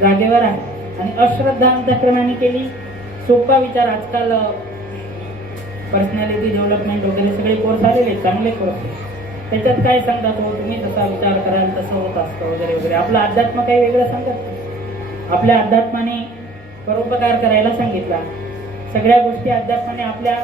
जागेवर आहे. आणि अश्रद्धा अंतःकरणाने केली. सोपा विचार, आजकाल पर्सनॅलिटी डेव्हलपमेंट वगैरे सगळे कोर्स आलेले आहेत, चांगले कोर्स. त्याच्यात काय सांगतात, हो तुम्ही जसा विचार कराल तसं होत असतं वगैरे वगैरे. आपलं अध्यात्म काही वेगळं सांगत नाही. आपल्या अध्यात्माने परोपकार करायला सांगितला. सगळ्या गोष्टी अध्यात्माने आपल्या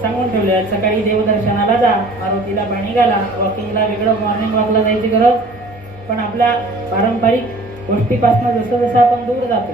सांगून ठेवल्या आहेत. सकाळी देवदर्शनाला जा, आरतीला पाणी घाला, वॉकिंगला वेगळं मॉर्निंग वॉकला जायची गरज. पण आपल्या पारंपरिक गोष्टीपासून जसं जसं आपण दूर जातो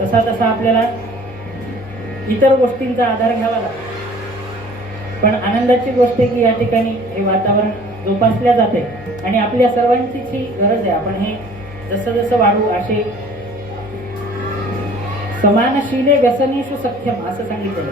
तसा तसा आपल्याला इतर गोष्टींचा आधार घ्यावा लागतो. पण आनंदाची गोष्ट आहे की या ठिकाणी हे वातावरण जोपासल्या जाते आणि आपल्या सर्वांचीच ही गरज आहे. आपण हे जसं जसं वाढू असे समानशीले व्यसनेषु सख्यम असं सांगितलेलं.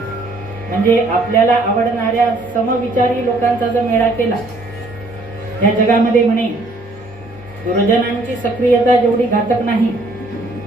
म्हणजे आपल्याला आवडणाऱ्या समविचारी लोकांचा जर मेळा केला या जगामध्ये, म्हणे दुर्जनांची सक्रियता जेवढी घातक नाही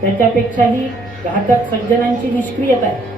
त्याच्यापेक्षाही घातक सज्जनांची निष्क्रियता आहे.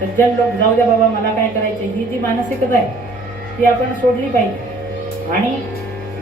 सज्जन लोक जाऊ द्या बाबा मला काय करायचे, ही जी मानसिकता आहे ती आपण सोडली पाहिजे. आणि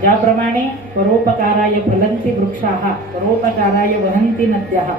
ज्याप्रमाणे परोपकाराय फलंती वृक्षाः परोपकाराय वहन्ति नद्याः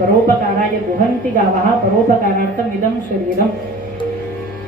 परोपकाराय गुहन्ति गावः परोपकारार्थम इदं शरीरम.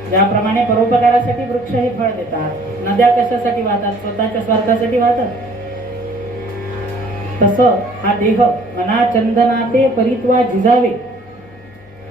ज्याप्रमाणे परोपकारासाठी वृक्ष हे फळ देतात, नद्या कशासाठी वाहतात, स्वतःच्या स्वार्थासाठी वाहतात, तसं हा देह मना चंदनाते परित्वा जिजावे.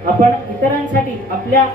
आपण इतरांसाठी आपल्या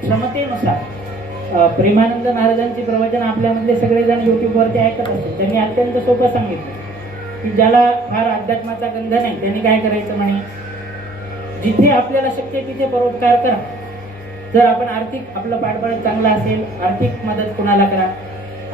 क्षमतेनुसार प्रेमानंद महाराजांची प्रवचन आपल्यामधले सगळेजण युट्यूबवरती ऐकत असतात. त्यांनी अत्यंत सोपं सांगितलं की ज्याला फार अध्यात्माचा गंध नाही त्यांनी काय करायचं, म्हणे जिथे आपल्याला शक्य तिथे परोपकार करा. जर आपण आर्थिक आपलं पाठबळ चांगलं असेल, आर्थिक मदत कुणाला करा.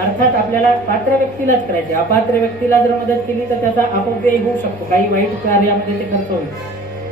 अर्थात आपल्याला पात्र व्यक्तीलाच करायचे. अपात्र व्यक्तीला जर मदत केली तर त्याचा अपव्यय होऊ शकतो, काही वाईट कार्यामध्ये ते खर्च होईल.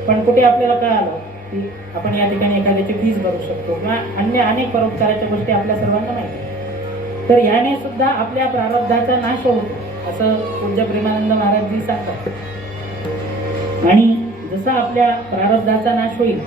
पण कुठे आपल्याला कळालं की आपण या ठिकाणी एखाद्याची फीस भरू शकतो किंवा अन्य अनेक परोपकाराच्या गोष्टी आपल्या सर्वांना माहिती, तर याने सुद्धा आपल्या प्रारब्धाचा नाश होतो असं पूज्य प्रेमानंद महाराजजी सांगतात. आणि जसा आपल्या प्रारब्धाचा नाश होईल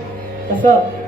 तसं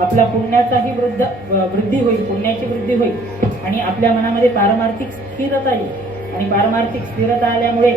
आपल्या पुण्याचाही वृद्धी होईल, पुण्याची वृद्धी होईल आणि आपल्या मनामध्ये पारमार्थिक स्थिरता येईल. आणि पारमार्थिक स्थिरता आल्यामुळे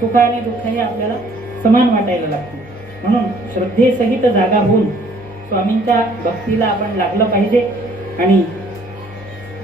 सुख आणि दुःख हे आपल्याला समान वाटायला लागते. म्हणून श्रद्धेसहित जागा होऊन स्वामींच्या भक्तीला आपण लागलं पाहिजे. आणि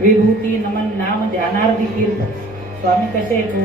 विभूती नमन नाम ध्यानार्धी तीर्थ. स्वामी कसे येतो,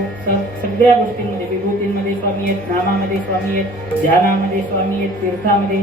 सगळ्या गोष्टींमध्ये विभूतींमध्ये स्वामी आहेत, नामामध्ये स्वामी आहेत, ध्यानामध्ये स्वामी आहेत, तीर्थामध्ये.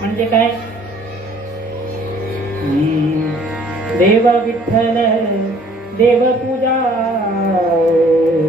म्हणजे काय, देव विठ्ठल देवपूजा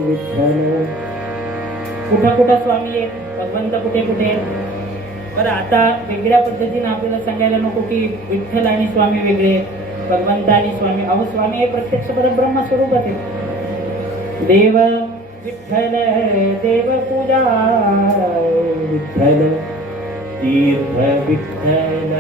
विठ्ठल. कुठं कुठं स्वामी आहेत, भगवंत कुठे कुठे. बरं आता वेगळ्या पद्धतीने आपल्याला सांगायला नको की विठ्ठल आणि स्वामी वेगळे, भगवंत आणि स्वामी. अहो स्वामी हे प्रत्यक्ष परब्रह्म स्वरूपच आहे. देव विठ्ठल देवपूजा विठ्ठल तीर्थ विठ्ठल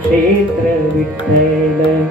क्षेत्र विठ्ठल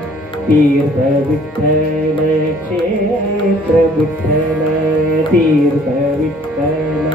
तीर्थ विठ्ठल क्षेत्र विठ्ठल तीर्थ विठ्ठल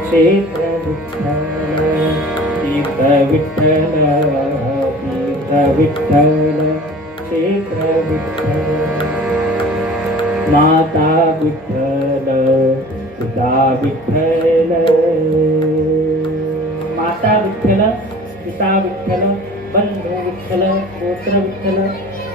क्षेत्र विठ्ठल तीर्थ विठ्ठल तीर्थ विठ्ठल क्षेत्र विठ्ठल. माता विठ्ठल पिता विठ्ठल. माता विठ्ठल, पिता विठ्ठल, बंधू विठ्ठल, गोत्र विठ्ठल.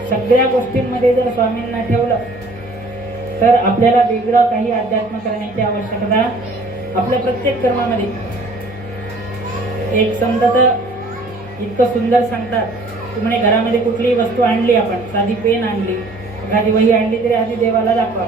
सगळ्या गोष्टींमध्ये जर स्वामींना ठेवलं तर आपल्याला वेगळं काही अध्यात्म करण्याची आवश्यकता आपल्या प्रत्येक कर्मामध्ये. एक संत तर इतकं सुंदर सांगतात, तुम्ही घरामध्ये कुठलीही वस्तू आणली, आपण साधी पेन आणली, एखादी वही आणली तरी आधी देवाला दाखवा.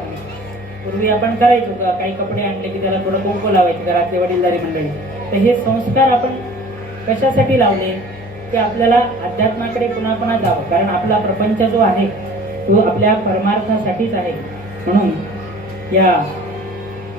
पूर्वी आपण करायचो, काही कपडे आणले की त्याला थोडं कुंकू लावायचे घरातले वडीलधारी मंडळी. तर हे संस्कार आपण कशासाठी लावले की आपल्याला अध्यात्माकडे पुन्हा पुन्हा जावं. कारण आपला प्रपंच जो आहे तो आपल्या परमार्थासाठीच आहे. म्हणून या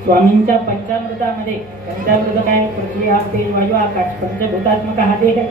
स्वामींच्या पंचामृतामध्ये, पंचामृत काय, पृथ्वी आप तेज वायू आकाश, पंचभूतात्मक हा देह आहे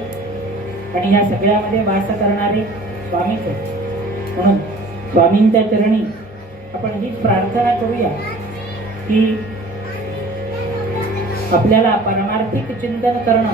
आणि या सगळ्यामध्ये वास करणारे स्वामीच आहेत. म्हणून स्वामींच्या चरणी आपण हीच प्रार्थना करूया की आपल्याला परमार्थिक चिंतन करणं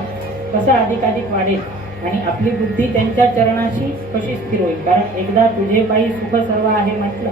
कसं अधिकाधिक वाढेल आणि आपली बुद्धी त्यांच्या चरणाशी कशी स्थिर होईल. कारण एकदा तुझे पायी सुख सर्व आहे म्हटलं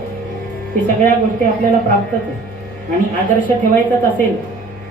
की सगळ्या गोष्टी आपल्याला प्राप्तच आहे. आणि आदर्श ठेवायचाच असेल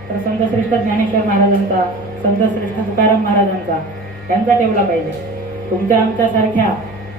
तर संत श्रेष्ठ ज्ञानेश्वर महाराजांचा, संतश्रेष्ठ तुकाराम महाराजांचा त्यांचा ठेवला पाहिजे. तुमच्या आमच्यासारख्या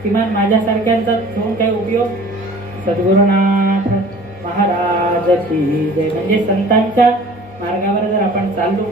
किमान माझ्यासारख्यांचा ठेवून काय उपयोग. सद्गुरुनाथ महाराज की जय. म्हणजे संतांच्या मार्गावर जर आपण चाललो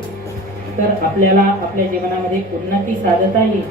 तर आपल्याला आपल्या जीवनामध्ये उन्नती साधता येईल.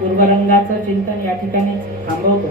पूर्वरंगाचं चिंतन या ठिकाणी थांबवतो.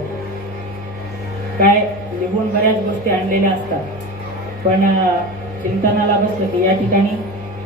काय लिहून बऱ्याच गोष्टी आणलेल्या असतात, पण चिंतनाला बसलं की या ठिकाणी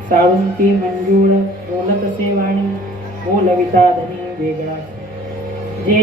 साळुंकी मंजूळ बोलत असे वाणी बोलविता धनी वेगळा, जे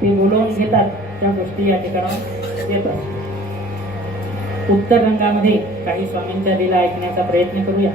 ते बोलवून घेतात त्या गोष्टी या ठिकाणी येतात. उत्तर रंगामध्ये काही स्वामींच्या लीला ऐकण्याचा प्रयत्न करूया.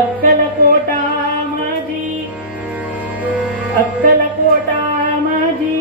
अक्कलकोटा माझी, अक्कलकोटा माझी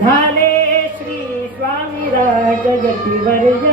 झाले श्री स्वामी राज गतीवर्य.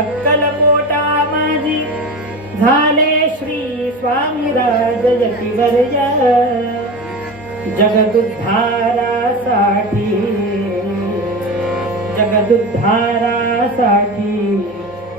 अक्कलकोटा माझी झाले श्री स्वामी राज गतीवर्य. जगदुद्धारासाठी, जगदुद्धारासाठी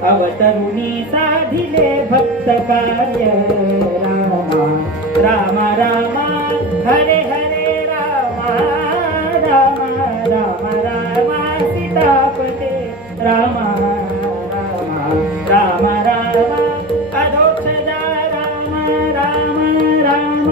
अवतरुणी साधिले भक्त कार्य. रामा रामा रामा हरे हरे रामा रामा रामा रामा सीतापते रामा रामा रामा रामा अधोक्षजा रामा रामा रामा.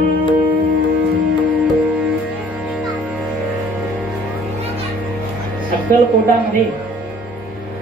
अक्कलकोटामध्ये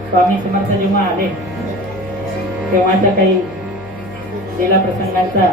स्वामी समर्थ जेव्हा आले तेव्हाच्या काही लीला प्रसंगांचा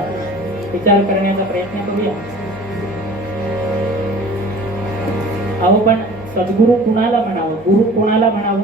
विचार करण्याचा प्रयत्न करूया. अहो पण सद्गुरु कुणाला म्हणावं, गुरु कोणाला म्हणावं.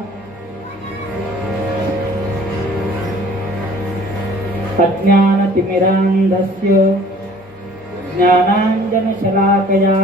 अज्ञान तिमिरांधस्य ज्ञानांजन शलाकया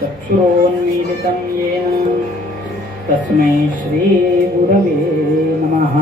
चक्षुरोन्मीलितं येन तस्मै श्री गुरवे नमः.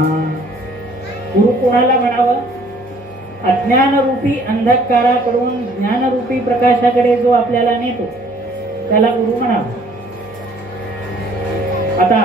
गुरु कोणाला म्हणावं. अज्ञानरूपी अंधकाराकडून ज्ञानरूपी प्रकाशाकडे जो आपल्याला नेतो त्याला गुरु म्हणावं. आता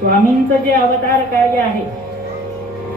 स्वामींचं जे अवतार कार्य आहे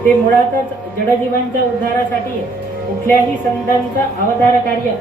ते मुळातच जडजीवांच्या उद्धारासाठी आहे. कुठल्याही संतांचं अवतार कार्य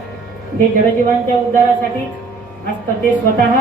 हे जडजीवांच्या उद्धारासाठी असतं. ते स्वतः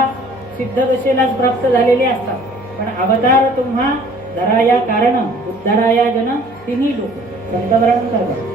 सिद्ध दशेलाच प्राप्त झालेले असतात. पण अवतार तुम्हा धराया कारण उद्धाराया जन तिन्ही लोक संत वर्णन करतात.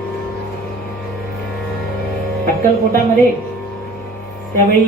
अक्कलकोटामध्ये त्यावेळी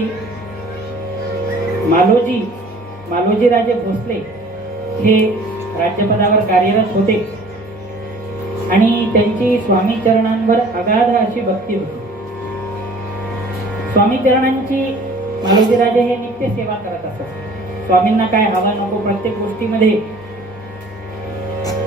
मालोजी राजे भोसले हे राज्यपदावर कार्यरत होते आणि त्यांची स्वामी चरणांवर अगाध अशी भक्ती होती. स्वामी चरणांची मालोजी राजे हे नित्य सेवा करत असत. स्वामींना काय हवा नको प्रत्येक गोष्टीमध्ये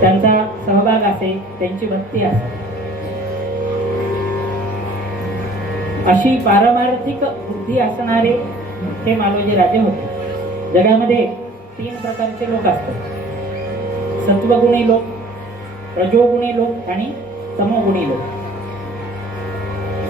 त्यांचा सहभाग असे, त्यांची भक्ती असे. अशी पारमार्थिक बुद्धी असणारे हे मालोजी राजे होते. जगामध्ये 3 प्रकारचे लोक असतात. सत्वगुणी लोक, रजोगुणी लोक आणि तमोगुणी लोक.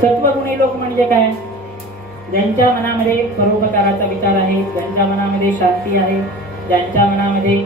सत्वगुणी लोक म्हणजे काय. ज्यांच्या मनामध्ये परोपकाराचा विचार आहे, ज्यांच्या मनामध्ये शांती आहे, ज्यांच्या मनामध्ये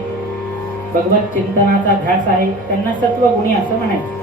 भगवत चिंतनाचा ध्यास आहे, त्यांना सत्वगुणी असं म्हणायचं.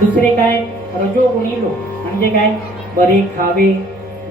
दुसरे काय रजोगुणी लोक म्हणजे काय. बरे खावे,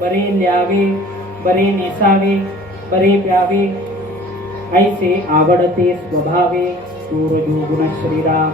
बरे ल्यावे, बरे नेसावे, बरे प्यावे, ऐसे आवडते स्वभावे तू रजोगुण श्रीराम.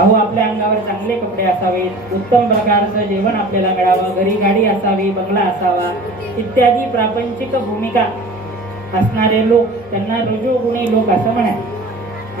अहो आपल्या अंगावर चांगले कपडे असावेत, उत्तम प्रकारचं जेवण आपल्याला मिळावं, घरी गाडी असावी, बंगला असावा इत्यादी प्रापंचिक भूमिका असणारे लोक त्यांना रजोगुणी लोक असं म्हणाले.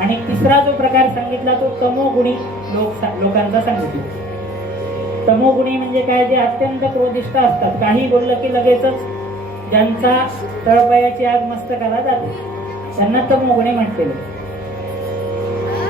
आणि तिसरा जो प्रकार सांगितला तो तमोगुणी लोकांचा सांगितला. तमोगुणी म्हणजे काय. जे अत्यंत क्रोधिष्ठ असतात. काही बोललं की लगेचच ज्यांचा तळपायाची आग मस्तकाला जाते त्यांना तमोगुणी म्हटलेले.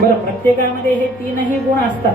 बरं प्रत्येकामध्ये हे 3ही गुण असतात,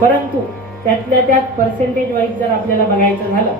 परंतु त्यातल्या त्यात पर्सेंटेज वाईज जर आपल्याला बघायचं झालं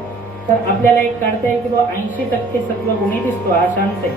तर आपल्याला एक काढता येईल की 80% सत्वगुणी दिसतो, हा शांत आहे,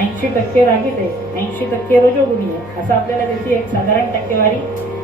80% रागीत आहे, 80% रजोगुणी आहे, असं आपल्याला त्याची एक साधारण टक्केवारी.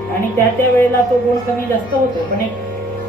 आणि त्या वेळेला तो गुण कमी जास्त होतो. पण एक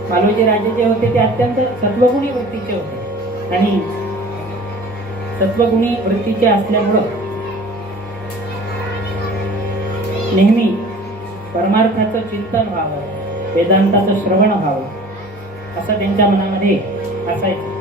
मालोजी राजे जे होते ते अत्यंत सत्वगुणी वृत्तीचे होते आणि सत्वगुणी वृत्तीचे असल्यामुळं नेहमी परमार्थाचं चिंतन व्हावं, वेदांताचं श्रवण व्हावं असं त्यांच्या मनामध्ये असायचं.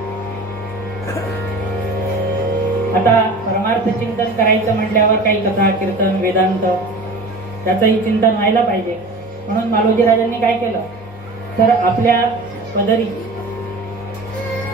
आता परमार्थ चिंतन करायचं म्हटल्यावर काही कथा कीर्तन वेदांत त्याचंही चिंतन व्हायला पाहिजे. म्हणून मालोजी राजांनी काय केलं तर आपल्या पदरी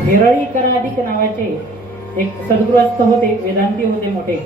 हेरळीकराधिक नावाचे एक सद्गृहस्थ होते, वेदांती होते मोठे.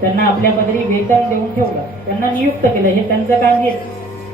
त्यांना आपल्या पदरी वेतन देऊन ठेवलं, त्यांना नियुक्त केलं. हे त्यांचं काम हेच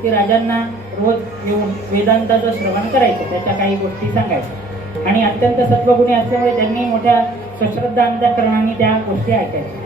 की राजांना रोज येऊन वेदांताचं श्रवण करायचं, त्याच्या काही गोष्टी सांगायच्या. आणि अत्यंत सत्वगुणी असल्यामुळे त्यांनी मोठ्या सश्रद्धा अंतःकरणाने त्या गोष्टी ऐकायच्या.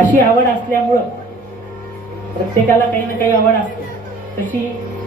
अशी आवड असल्यामुळं प्रत्येकाला काही ना काही आवड असते, तशी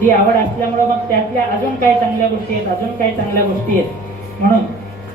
ही आवड असल्यामुळं मग त्यातल्या अजून काय चांगल्या गोष्टी आहेत, अजून काय चांगल्या गोष्टी आहेत. म्हणून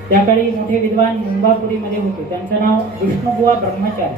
त्याकाळी मोठे विद्वान मुंबापुरीमध्ये होते, त्यांचं नाव विष्णुबुवा ब्रह्मचारी.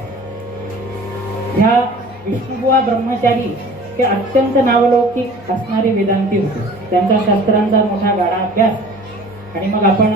ह्या विष्णुबुवा ब्रह्मचारी हे अत्यंत नावलौकिक असणारे वेदांती होते. त्यांचा शास्त्रांचा मोठा गाढा अभ्यास. आणि मग आपण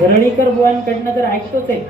हरळीकर बुवांकडनं तर ऐकतोच आहे,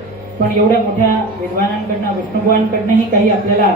पण एवढ्या मोठ्या विद्वानांकडनं विष्णुबुवांकडनंही काही आपल्याला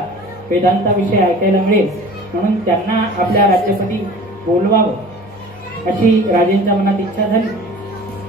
वेदांताविषयी ऐकायला मिळेल. म्हणून त्यांना आपल्या राज्यपती बोलवावं अशी राजेंच्या मनात इच्छा झाली.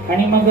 आणि मग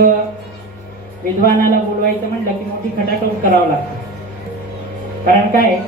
विद्वानाला बोलवायचं म्हटलं की मोठी खटाटोप करावं लागतं. कारण काय,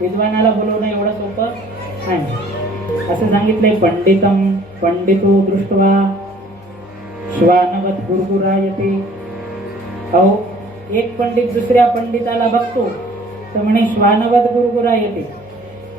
विद्वानाला बोलवणं एवढं सोपं नाही. असं सांगितलंय, पंडितम पंडितो दृष्ट्वा श्वानवत गुरगुरायते. अहो, एक पंडित दुसऱ्या पंडिताला बघतो तर म्हणे श्वानवत गुरगुरायते.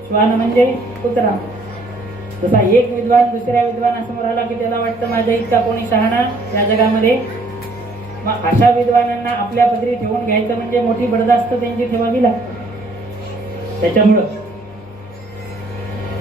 श्वान म्हणजे कुत्रा. जसा एक विद्वान दुसऱ्या विद्वानासमोर आला की त्याला वाटतं माझ्या इतका कोणी शहाणा या जगामध्ये. मग अशा विद्वानांना आपल्या पदरी ठेवून घ्यायचं म्हणजे मोठी बडदास्त त्यांची ठेवावी लागते. त्याच्यामुळं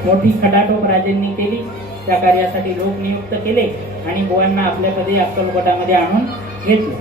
मोठी खटाटोप राजांनी केली. त्या कार्यासाठी लोक नियुक्त केले आणि बुवांना आपल्या पदरी अक्कलकोटामध्ये आणून घेतलं.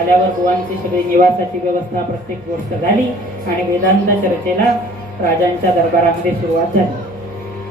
आल्यावर बुवांची सगळी निवासाची व्यवस्था प्रत्येक गोष्ट झाली आणि वेदांत चर्चेला राजांच्या दरबारामध्ये सुरुवात झाली.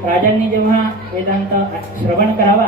राजांनी जेव्हा वेदांत श्रवण करावा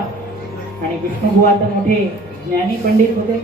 आणि विष्णुबुवा तर मोठे ज्ञानी पंडित होते.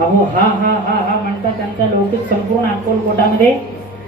अहो हा हा हा हा म्हणता त्यांचा लौकिक संपूर्ण अक्कलकोटामध्ये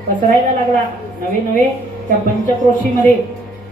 पसरायला लागला. नवे नवे त्या पंचक्रोशीमध्ये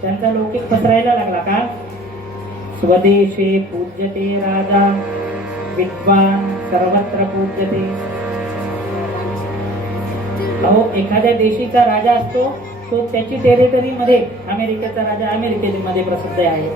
त्यांचा लौकिक पसरायला लागला. का स्वदेशे पूज्यते राजा विद्वान सर्वत्र पूज्यते. अहो, एखाद्या देशीचा राजा असतो तो त्याची टेरिटरीमध्ये, अमेरिकेचा राजा अमेरिकेमध्ये प्रसिद्ध आहे,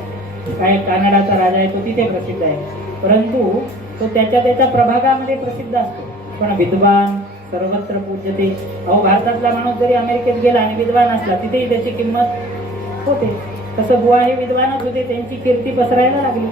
काय कॅनडाचा राजा आहे तो तिथे प्रसिद्ध आहे, परंतु तो त्याच्या प्रभागामध्ये प्रसिद्ध असतो. पण विद्वान सर्वत्र पूज्यते. अहो, भारतातला माणूस जरी अमेरिकेत गेला आणि विद्वान असला तिथेही त्याची किंमत होते. तसं बुवा हे विद्वानच होते, त्यांची कीर्ती पसरायला लागली.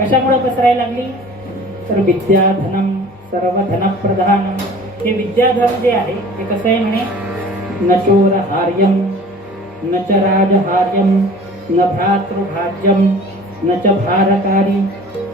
कशामुळे पसरायला लागली तर विद्याधनम सर्वधन प्रधानम. हे विद्याधन जे आहे ते कसं आहे म्हणे, न चोरहार्यम न च राजहार्यम न भ्रातृभाज्यम न च भारकारी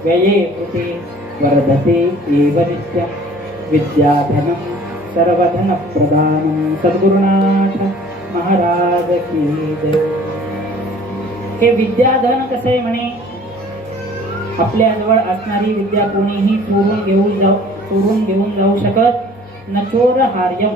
व्यये कृते वर्धते एव नित्यं विद्याधनं सर्वधन प्रदानं. सद्गुरुनाथ महाराज की जय. हे विद्याधन कसं आहे म्हणे, आपल्या जवळ असणारी विद्या कोणीही चोरून घेऊन जाऊ शकत. न चोरहार्यम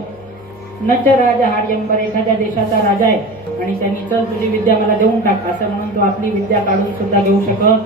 न च राजहार्यम. बरं, एखाद्या देशाचा राजा आहे आणि त्यांनी चल तुझी विद्या मला देऊन टाक असं म्हणून तो आपली विद्या काढून सुद्धा घेऊ शकत.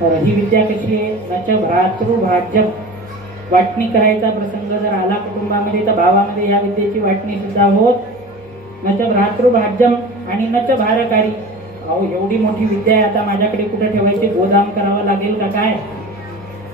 तर ही विद्या कशी आहे, न च भ्रातृभाज्यम. वाटणी करायचा प्रसंग जर आला कुटुंबामध्ये तर भावामध्ये या विद्येची वाटणी सुद्धा होत. न च भ्रातृभाज्यम आणि न च भारकारी. अहो, एवढी मोठी विद्या आहे, आता माझ्याकडे कुठे ठेवायची, गोदाम करावं लागेल का काय.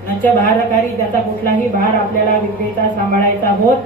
न च भारकारी, त्याचा कुठलाही भार आपल्याला विद्येचा सांभाळायचा होत.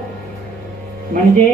म्हणजे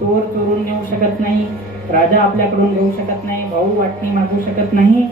चोर चोरून नेऊ शकत नाही, राजा आपल्याकडून घेऊ शकत नाही, भाऊ वाटणी मागू शकत नाही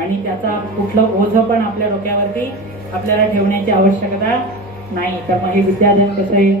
आणि त्याचा कुठलं ओझं पण आपल्या डोक्यावरती आपल्याला ठेवण्याची आवश्यकता नाही. तर मग हे विद्याधन कसं आहे,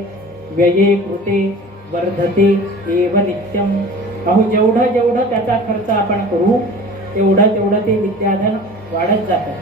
व्यये कृते वर्धते एव नित्यम. अहो, जेवढं जेवढं त्याचा खर्च आपण करू तेवढं ते विद्याधन वाढत जातं.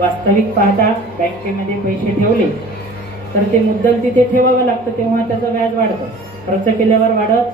वास्तविक पाहता बँकेमध्ये पैसे ठेवले तर ते मुद्दल तिथे ठेवावं लागतं, तेव्हा त्याचं व्याज वाढतं. खर्च केल्यावर वाढत.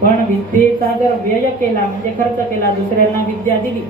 पण विद्येचा जर व्यय केला म्हणजे खर्च केला, दुसऱ्यांना विद्या दिली,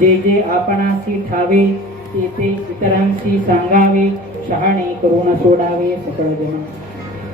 जे जे आपणाशी ठावे ते ते इतरांशी सांगावे, शहाणे करून सोडावे सकळ जन.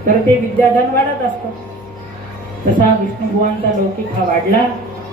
तर ते विद्याधन वाढत असतं. तसा विष्णुबुवांचा लौकिक हा वाढला,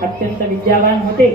अत्यंत विद्यावान होते.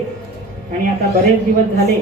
आणि आता बरेच दिवस झाले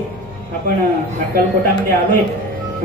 आपण अक्कलकोटामध्ये आलोय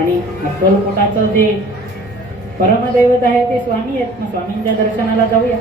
आणि अक्कलकोटाचं जे परमदैवत आहे ते स्वामी आहेत. मग स्वामींच्या दर्शनाला जाऊया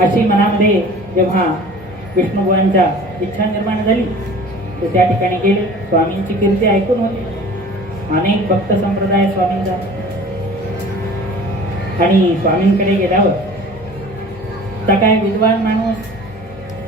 अशी मनामध्ये जेव्हा विष्णुबुवांच्या इच्छा निर्माण झाली तर त्या ठिकाणी गेले. स्वामींची कीर्ती ऐकून होती, अनेक भक्त संप्रदाय स्वामींचा. आणि स्वामींकडे गेल्यावर आता काय विद्वान माणूस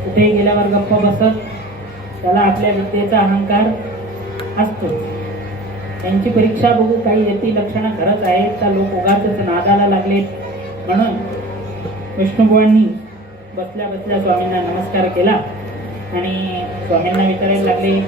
कुठे गेल्यावर गप्प बसत, त्याला आपल्या विद्येचा अहंकार असतो. त्यांची परीक्षा बघू काही येती लक्षणं खरंच आहेत का लोक उगाचच नादाला लागलेत. म्हणून विष्णुबुवांनी बसल्या बसल्या स्वामींना नमस्कार केला आणि स्वामींना विचारायला लागले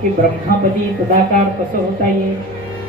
की ब्रह्मपदी तदाकार कसं होता येईल.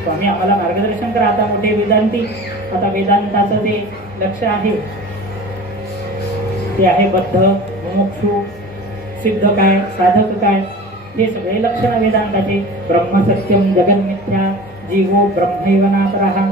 स्वामी आम्हाला मार्गदर्शन करा. आता मोठे वेदांती, आता वेदांताचं जे लक्ष आहे ते आहे बद्ध, मुमुक्षु, सिद्ध काय, साधक काय, हे सगळे लक्षण वेदांताचे. ब्रह्मसत्यम जगन्मिथ्या जीवो ब्रह्मैवनात राहा.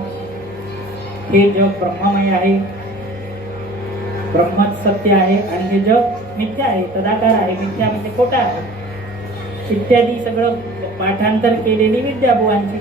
हे जग ब्रह्ममय आहे, ब्रह्मच सत्य आहे आणि हे जग मिथ्या आहे, तदाकार आहे. मिथ्या म्हणजे खोटा आहे इत्यादी सगळं पाठांतर केलेली विद्या बुवांची.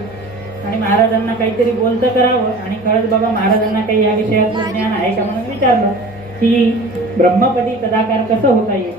आणि महाराजांना काहीतरी बोलतं करावं आणि कळत बाबा महाराजांना काही या विषयाचं ज्ञान आहे का म्हणून विचारलं की ब्रह्मपदी तदाकार कसं होता येईल.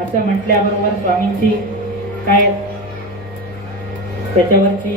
असं म्हटल्याबरोबर स्वामींची काय त्याच्यावरची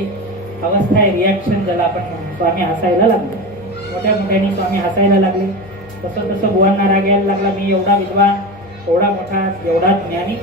अवस्था आहे, रिॲक्शन ज्याला आपण म्हणतो. स्वामी हसायला लागले, मोठ्या मोठ्याने स्वामी हसायला लागले. तसं तसं बुवांना राग यायला लागला. मी एवढा विद्वान, एवढा मोठा, एवढा ज्ञानी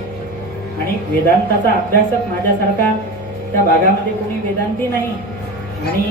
आणि वेदांताचा अभ्यासक, माझ्यासारखा त्या भागामध्ये कोणी वेदांती नाही. आणि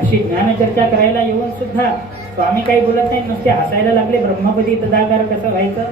अशी ज्ञानचर्चा करायला येऊन सुद्धा स्वामी काही बोलत नाही, नुसते हसायला लागले. ब्रह्मपदी तदाकार कसं व्हायचं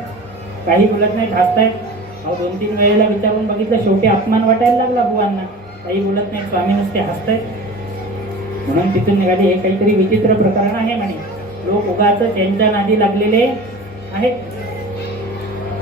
काही बोलत नाही, हसतायत. अहो 2-3 वेळेला विचारून बघितलं, शेवटी अपमान वाटायला लागला बुवांना. काही बोलत नाही, स्वामी नुसते हसतायत. म्हणून तिथून निघाले हे काहीतरी विचित्र प्रकरण आहे म्हणे. लोक उगाच त्यांच्या नादी लागलेले आहेत.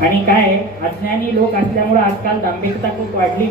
आणि काय अज्ञानी लोक असल्यामुळे आजकाल दांभिकता खूप वाढली.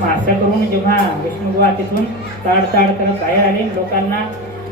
मग असं करून जेव्हा विष्णुबुवा तिथून ताड करत बाहेर आले, लोकांना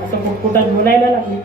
असं कुटकुटात बोलायला लागले.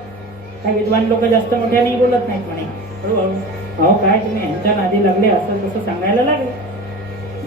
काही विद्वान लोक जास्त मोठ्याने बोलत नाहीत म्हणे. हळूहळू अहो काय तुम्ही यांच्या नादी लागले असं तसं सांगायला लागले.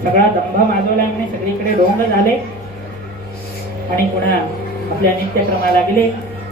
सगळा दंभ माजवला म्हणे, सगळीकडे ढोंग झाले. आणि पुन्हा आपल्या नित्यक्रमाला गेले.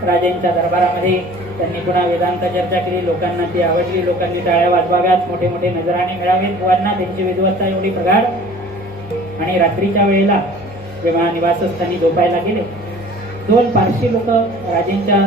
राजांच्या दरबारामध्ये त्यांनी पुन्हा वेदांत चर्चा केली. लोकांना ती आवडली, लोकांनी टाळ्या वाजवाव्यात, मोठे मोठे नजराणे मिळावेत बुवांना. त्यांची विद्वत्ता एवढी प्रगाढ. आणि रात्रीच्या वेळेला जेव्हा निवासस्थानी झोपायला गेले, 2 पारशी लोक राजेंच्या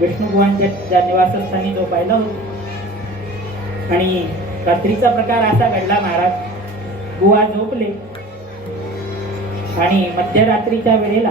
विष्णुबुवांच्या ज्या निवासस्थानी झोपायला होते. आणि रात्रीचा प्रकार असा घडला, महाराज बुवा झोपले आणि मध्यरात्रीच्या वेळेला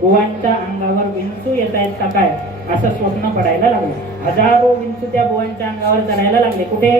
बुवांच्या अंगावर विंचू येत आहेत का काय असं स्वप्न पडायला लागलं. हजारो विंचू त्या बुवांच्या अंगावर चढायला लागले. कुठे?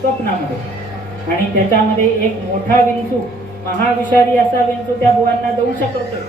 स्वप्नामध्ये. आणि त्याच्यामध्ये एक मोठा विंचू, महाविषारी असा विंचू त्या बुवांना दंश करतोय.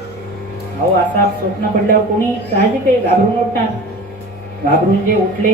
अहो असा स्वप्न पडल्यावर कोणी साहजिक आहे घाबरून उठणार. घाबरून जे उठले,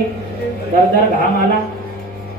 दरदर घाम आला,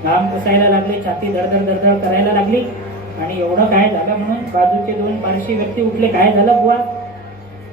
घाम पुसायला लागले, छाती धडधड करायला लागली. आणि एवढं काय झालं म्हणून बाजूचे 2 पारशी व्यक्ती उठले. काय झालं बुवा,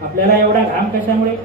आपल्याला एवढा घाम कशामुळे?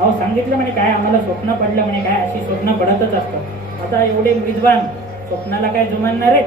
अहो सांगितलं म्हणे काय आम्हाला स्वप्न पडलं म्हणे. काय अशी स्वप्न पडतच असतात. आता एवढे विद्वान स्वप्नाला काय जुमानणार आहे?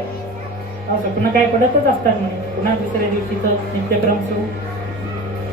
अहो स्वप्न काय पडतच असतात म्हणे. पुन्हा दुसऱ्या दिवशीचं नित्यक्रम सुरू.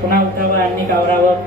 पुन्हा उठावं, अन्नी कावरावं,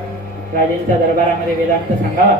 राजेंच्या दरबारामध्ये वेदांत सांगावा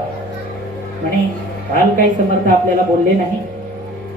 म्हणे. काल काही समर्थ आपल्याला बोलले नाही,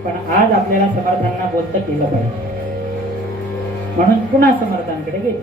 पण आज आपल्याला समर्थांना बोलतं केलं पाहिजे. म्हणून पुन्हा समर्थांकडे गेले.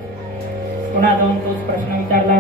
पुन्हा जाऊन तोच प्रश्न विचारला,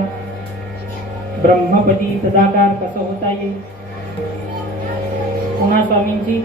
ब्रह्मपदी तदाकार कसं होता येईल. पुन्हा स्वामींची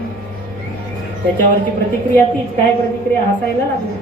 त्याच्यावरची प्रतिक्रिया तीच. काय प्रतिक्रिया? हसायला लागली.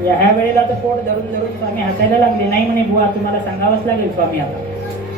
ह्या वेळेला तर पोट धरून स्वामी हसायला लागले. नाही म्हणे बुवा तुम्हाला सांगावंच लागेल स्वामी आता.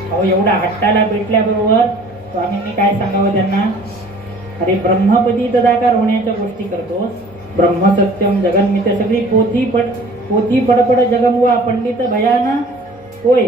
अहो एवढा हट्टाला भेटल्याबरोबर स्वामींनी काय सांगावं त्यांना? अरे ब्रह्मपदी तदाकार होण्याच्या गोष्टी करतोस. ब्रह्मसत्यम जगन्मिथ्या सगळी पोथी पडपड जगमुवा पंडित भयाना होय.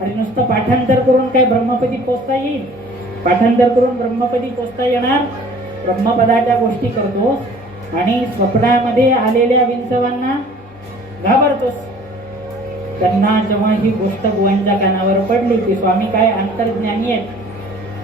अरे नुसतं पाठांतर करून काय ब्रह्मपदी पोचता येईल? पाठांतर करून ब्रह्मपदी पोचता येणार? ब्रह्मपदाच्या गोष्टी करतोस आणि स्वप्नामध्ये आलेल्या विंचवांना घाबरतोस. त्यांना जेव्हा ही गोष्ट बुवांच्या कानावर पडली की स्वामी काय अंतर्ज्ञानी आहेत,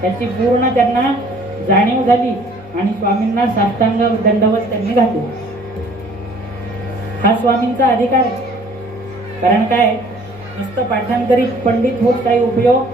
त्याची पूर्ण त्यांना जाणीव झाली आणि स्वामींना साष्टांग दंडवत त्यांनी घातले. हा स्वामींचा अधिकार आहे. कारण काय, नुसतं पाठांतरित पंडित होत काही उपयोग.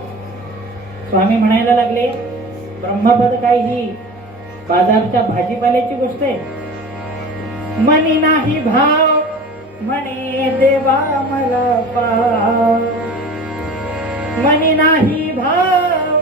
स्वामी म्हणायला लागले ब्रह्मपद काय ही बाजारच्या भाजीपाल्याची गोष्ट आहे. मनी नाही भाव म्हणे देवा मला पाव, मनी नाही भाव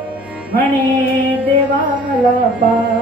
म्हणे देवा मला पाव,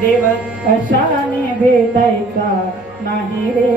देव अशाने भेटायचा नाही रे,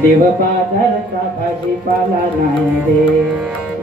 देव बाजारचा भाजीपाला नाही रे,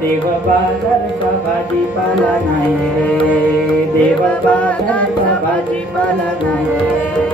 देव बाजारचा भाजीपाला नाही रे, देव बाजारचा भाजीपाला नाही रे,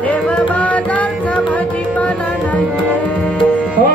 देव बाजारचा भाजीपाला नाही. हो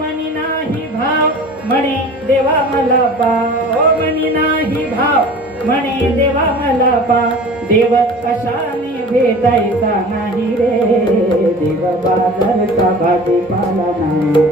मनी नाही भाव म्हणे देवा मला पाव, हो मनी नाही भाव म्हणे देवा मला पाव, देव कशाने भेटायचा नाही रे, देव बाजारचा भाजीपाला नाही रे,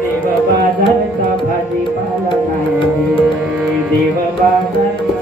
देव बाजारचा भाजीपाला नाही रे, देव बाजारचा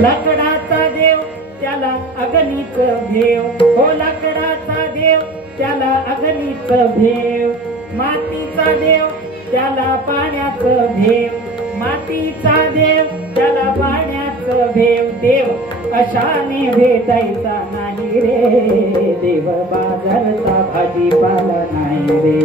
लाकडाचा देव त्याला अगणित भेव, हो लाकडाचा देव त्याला अगणित भेव, मातीचा देव त्याला पाण्याचं भेव, मातीचा देव त्याला पाण्याचं भेव, देव अशाने भेटायचा नाही रे, देव बाजारचा भाजीपाला नाही रे,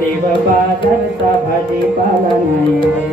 देव बाजारचा भाजीपाला नाही रे,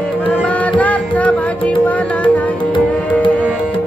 देव बाजारचा भाजीपाला नाही रे,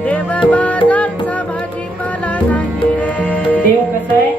देव बाजारचा भाजीपाला नाही रे. देव कसं आहे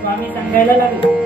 स्वामी सांगायला लागले.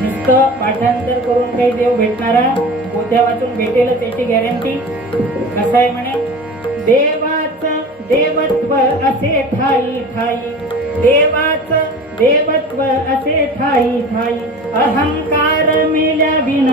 नुसतं पाठांतर करून काही देव भेटणारा पोथ्या वाचून भेटेल त्याची गॅरंटी कसं आहे म्हणे, देवाचं देवत्व असे ठाई ठाई, देवाचं देवत्व असे ठाई ठाई, अहंकार मेल्या विन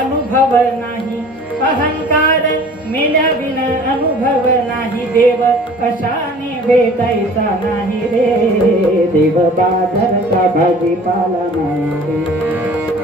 अनुभव नाही, अहंकार मेल्या विन अनुभव नाही, देव अशाने भेटायचा नाही रे, देव बाजारचा भाजीपाला नाही रे,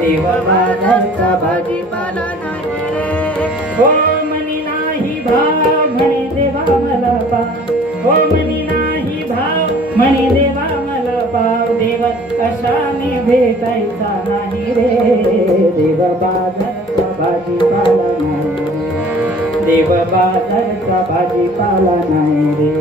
देव बाजारचा भाजीपाला नाही रे. हो मनी नाही भाव म्हणे देवा मला पाव, हो मनी नाही भाव म्हणे देवा मला पाव, देव कशाने भेटायचा नाही रे, देव बाजारचा भाजीपाला नाही रे, देव बाजारचा भाजीपाला नाही रे,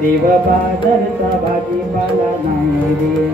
देव बाजारचा भाजीपाला नाही रे.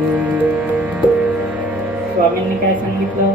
स्वामींनी काय सांगितलं,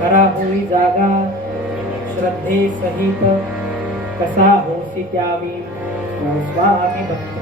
खरा होई जागा श्रद्धे सहित, कसा होसी त्यावी स्वामी भक्त.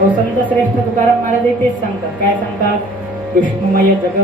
हो संत श्रेष्ठ तुकाराम महाराज तेच सांगतात. काय सांगतात, विष्णुमय जग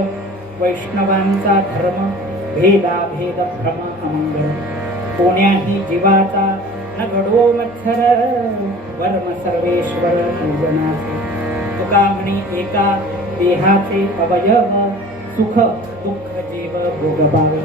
वैष्णवांचा धर्म, भेदा भेद भ्रम अमंगळ, कोण्याही जीवाचा न घडवो मत्सर, वर्म सर्वेश्वर पूजनाचे. तुका म्हणे एका देहाचे अवयव, सुख दुःख जीव भोगभावे.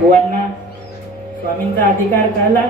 बुवांना स्वामींचा अधिकार कळला.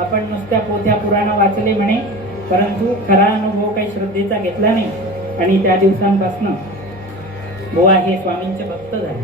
आपण नुसत्या पोथ्या पुराण वाचले म्हणे, परंतु खरा अनुभव काही श्रद्धेचा घेतला नाही. आणि त्या दिवसांपासून बुवा हे स्वामींचे भक्त झाले.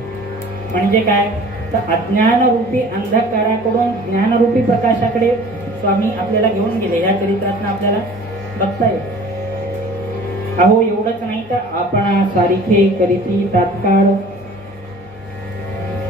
म्हणजे काय, तर अज्ञानरूपी अंधकाराकडून ज्ञानरूपी प्रकाशाकडे स्वामी आपल्याला घेऊन गेले. या चरित्रातून आपल्याला बघता येईल. अहो एवढंच नाही तर आपण सारिखे करीती तात्काळ,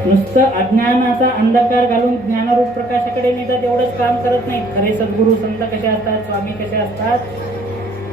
नुसतं अज्ञानाचा अंधकार घालून ज्ञानरूप प्रकाशाकडे नेतात एवढंच काम करत नाहीत. खरे सद्गुरू संत कसे असतात, स्वामी कसे असतात,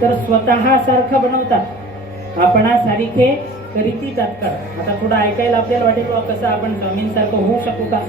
तर स्वतः सारखं बनवतात. आपणा सारिखे करीती तात्काळ. आता थोडं ऐकायला आपल्याला वाटेल कसं आपण स्वामींसारखं होऊ शकू का,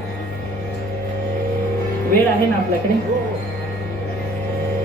वेळ आहे ना आपल्याकडे.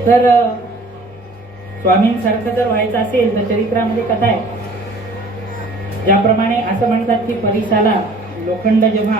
तर स्वामींसारखं जर व्हायचं असेल तर चरित्रामध्ये कथा आहे. ज्याप्रमाणे असं म्हणतात की परिसाला लोखंड जेव्हा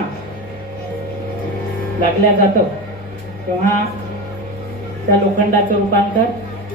लागल्या जातं तेव्हा त्या लोखंडाचं रूपांतर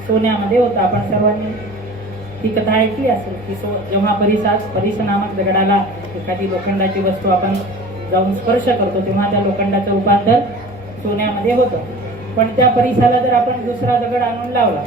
सोन्यामध्ये होतं. आपण सर्वांनी ती कथा ऐकली असेल की जेव्हा परिस नामक दगडाला एखादी लोखंडाची वस्तू आपण जाऊन स्पर्श करतो तेव्हा त्या लोखंडाचं रूपांतर सोन्यामध्ये होतं. पण त्या परिसाला जर आपण दुसरा दगड आणून लावला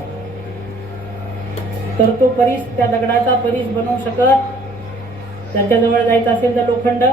तर तो परिस त्या दगडाचा परिस बनवू शकत त्याच्याजवळ जायचं असेल तर लोखंड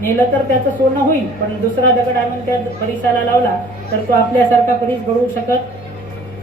नेलं तर त्याचं सोनं होईल, पण दुसरा दगड आणून त्या परिसाला लावला तर तो आपल्यासारखा परीस घडवू शकत.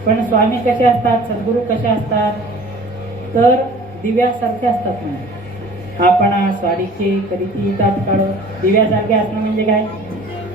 पण स्वामी कसे असतात, सद्गुरू कसे असतात, तर दिव्यासारखे असतात. म्हणजे आपण स्वारीचे करीती तात्काळ दिव्यासारखे असणं म्हणजे काय,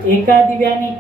एका दिव्याने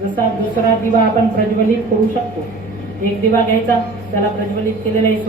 जसा दुसरा दिवा आपण प्रज्वलित करू शकतो. एक दिवा घ्यायचा, त्याला प्रज्वलित केलेलं आहे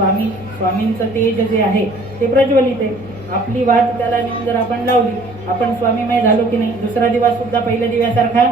स्वामींचं तेज जे आहे ते प्रज्वलित आहे. आपली वाट त्याला नेऊन जर आपण लावली, आपण स्वामीमय झालो की नाही. दुसरा दिवा सुद्धा पहिल्या दिव्यासारखा.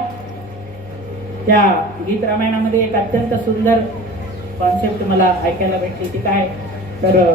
त्या गीत रामायणामध्ये एक अत्यंत सुंदर कॉन्सेप्ट मला ऐकायला भेटली. ती काय तर,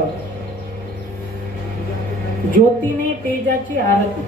ज्योतीने तेजाची आरती,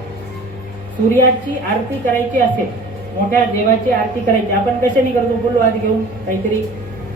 सूर्याची आरती करायची असेल, मोठ्या देवाची आरती करायची, आपण कशाने करतो, फुलवात घेऊन काहीतरी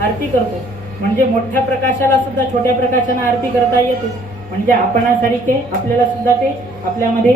आरती करतो. म्हणजे मोठ्या प्रकाशाला सुद्धा छोट्या प्रकाशाने आरती करता येते. म्हणजे आपणासारखे आपल्याला सुद्धा ते आपल्यामध्ये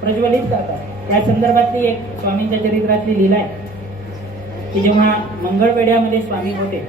प्रज्वलित करतात. या संदर्भातली एक स्वामींच्या चरित्रातली लीला आहे की जेव्हा मंगळवेढ्यामध्ये स्वामी होते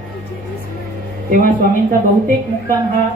तेव्हा स्वामींचा बहुतेक मुक्काम हा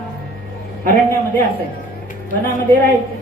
अरण्यामध्ये असायचा, वनामध्ये राहायचे.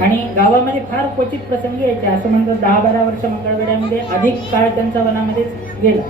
आणि गावामध्ये फार क्वचित प्रसंगी यायचे. असं म्हणतात 10-12 वर्ष मंगळवेढ्यामध्ये अधिक काळ त्यांचा वनामध्येच गेला.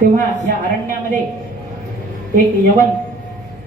तेव्हा या अरण्यामध्ये एक यवन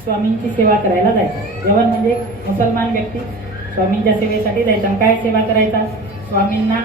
स्वामींची सेवा करायला जायचा. यवन म्हणजे एक मुसलमान व्यक्ती स्वामींच्या सेवेसाठी जायचा. काय सेवा करायचा, स्वामींना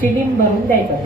चिलीम भरून द्यायचा.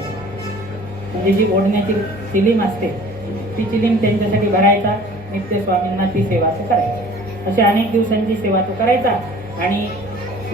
म्हणजे जी ओढण्याची चिलीम असते ती चिलीम त्यांच्यासाठी भरायचा, नित्य स्वामींना ती सेवा तो करायचा. अशा अनेक दिवसांची सेवा तो करायचा. आणि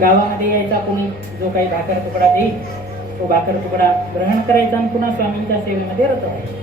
गावामध्ये यायचा, कोणी जो काही भाकर तुकडा देईल तो भाकर तुकडा ग्रहण करायचा आणि पुन्हा स्वामींच्या सेवेमध्ये रत व्हायचा.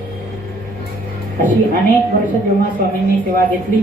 अशी अनेक वर्ष जेव्हा स्वामींनी सेवा घेतली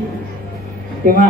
तेव्हा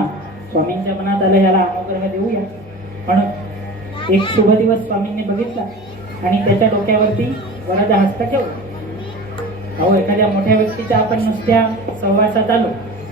स्वामींच्या मनात आलं याला अनुग्रह देऊया. म्हणून एक शुभ दिवस स्वामींनी बघितला आणि त्याच्या डोक्यावरती वरद हस्त ठेवला. अहो, एखाद्या मोठ्या व्यक्तीच्या आपण नुसत्या सहवासात आलो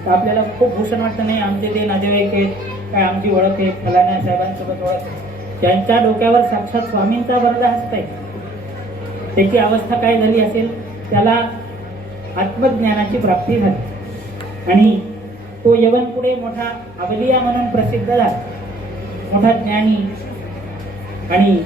तर आपल्याला खूप भूषण वाटतं. नाही, आमचे ते नातेवाईक आहेत, काय आमची ओळख आहे, फलाण्या साहेबांसोबत ओळख आहे. त्यांच्या डोक्यावर साक्षात स्वामींचा वरद हस्त आहे. त्याची अवस्था काय झाली असेल, त्याला आत्मज्ञानाची प्राप्ती झाली आणि तो यवन पुढे मोठा अवलिया म्हणून प्रसिद्ध झाला, मोठा ज्ञानी. आणि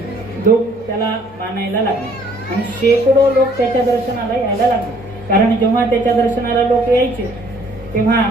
लोक त्याला मानायला लागले आणि शेकडो लोक त्याच्या दर्शनाला यायला लागले. कारण जेव्हा त्याच्या दर्शनाला लोक यायचे तेव्हा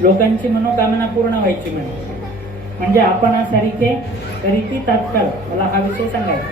लोकांची मनोकामना पूर्ण व्हायची. म्हणजे आपणासारखे करीती तात्काळ, मला हा विषय सांगायचा.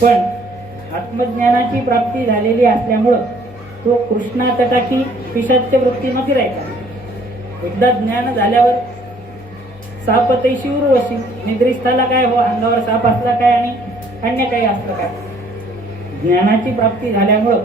पण आत्मज्ञानाची प्राप्ती झालेली असल्यामुळं तो कृष्णा तटाकी पिशाच्य वृत्तीनं फिरायचा. एकदा ज्ञान झाल्यावर साप तैशी उर्वशी, निद्रिस्थाला काय हो, अंगावर साप असला काय आणि अन्य काही असलं काय. ज्ञानाची प्राप्ती झाल्यामुळं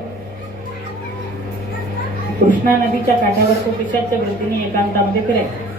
कृष्णा नदीच्या काठावर तो पिशाच्य वृत्तीने एकांतामध्ये फिरायचा.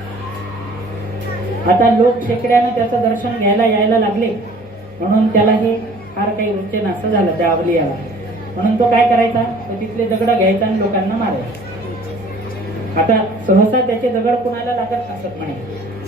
आता लोक शेकड्यानं त्याचं दर्शन घ्यायला यायला लागले म्हणून त्याला हे फार काही रुचे नासं झालं त्या अवलियाला. म्हणून तो काय करायचा, तर तिथले दगड घ्यायचा आणि लोकांना मारायचा. आता सहसा त्याचे दगड कुणाला लागत असत म्हणे,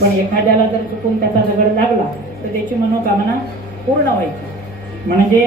पण एखाद्याला जर चुकून त्याचा दगड लागला तर त्याची मनोकामना पूर्ण व्हायची. म्हणजे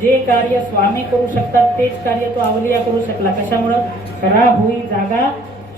जे कार्य स्वामी करू शकतात तेच कार्य तो अवलिया करू शकला. कशामुळं, खरा होई जागा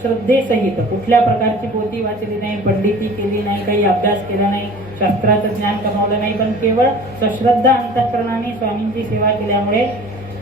श्रद्धेसहित. कुठल्या प्रकारची पोथी वाचली नाही, पंडिती केली नाही, काही अभ्यास केला नाही, शास्त्राचं ज्ञान कमावलं नाही, पण केवळ सश्रद्धा अंतःकरणाने स्वामींची सेवा केल्यामुळे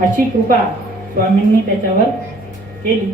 अशी कृपा स्वामींनी त्याच्यावर केली.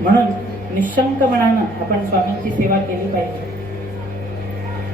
म्हणून निशंक मनानं आपण स्वामींची सेवा केली पाहिजे.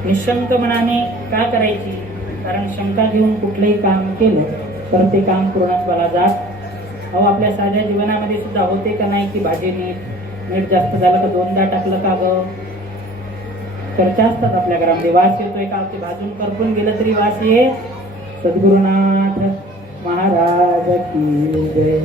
निशंक मनाने का करायची, कारण शंका घेऊन कुठलंही काम केलं तर ते काम पूर्णत्वाला जात. अहो, आपल्या साध्या जीवनामध्ये सुद्धा होते का नाही की भाजी मीठ जास्त झालं का 2दा टाकलं का ग, चर्चा असतात आपल्या घरामध्ये. वास येतोय का, ते भाजून करपून गेलं तरी वास ये. सद्गुरुनाथ महाराज की जय.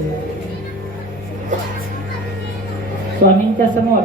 स्वामींच्या समोर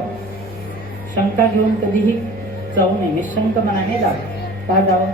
शंका घेऊन कधीही जाऊ नये, निशंक मनाने जावं. का जावं,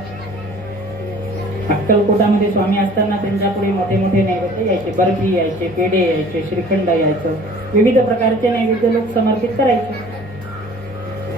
अक्कलकोटामध्ये स्वामी असताना त्यांच्या पुढे मोठे मोठे नैवेद्य यायचे, बर्फी यायचे, पेढे यायचे, श्रीखंड यायचं, विविध प्रकारचे नैवेद्य लोक समर्पित करायचे.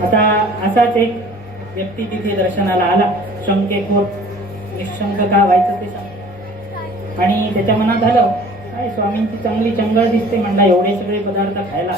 आता असाच एक व्यक्ती तिथे दर्शनाला आला, शंकेखोर. निशंक का व्हायचं ते सांग. आणि त्याच्या मनात आलं, काय स्वामींची चांगली चंगळ दिसते, म्हणला एवढे सगळे पदार्थ खायला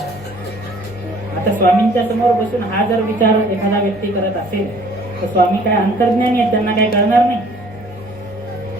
आता स्वामींच्या समोर बसून हा जर विचार एखादा व्यक्ती करत असेल तर स्वामी काय अंतर्ज्ञानी आहेत, त्यांना काय कळणार नाही.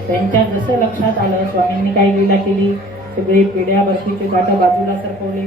त्यांच्या जसं लक्षात आलं स्वामींनी काय लीला केली, सगळे पिढ्या बर्फीचे काटा बाजूला सरकवले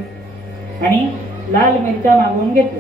आणि लाल मिरच्या मागवून घेतले.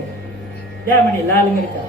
द्या म्हणे लाल मिरच्या,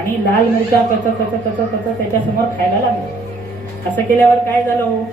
आणि लाल मिरच्या कच कच कच कच त्याच्यासमोर खायला लागले. असं केल्यावर काय झालं हो,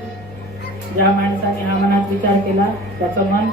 ज्या माणसाने हा मनात विचार केला त्याचं मन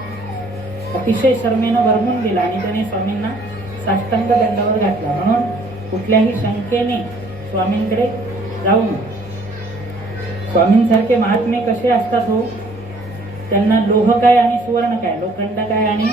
अतिशय शर्मेनं भरमून गेलं आणि त्याने स्वामींना साष्टांग दंडावर घातला. म्हणून कुठल्याही शंकेने स्वामींकडे जाऊ नये. स्वामींसारखे महात्मे कसे असतात हो, त्यांना लोह काय आणि सुवर्ण काय, लोखंड काय आणि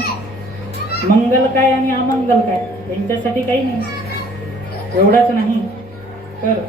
मंगल काय आणि अमंगल काय, त्यांच्यासाठी काही नाही. एवढंच नाही तर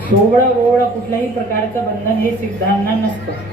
सोवळं ओवळं कुठल्याही प्रकारचं बंधन हे सिद्धांना नसतं.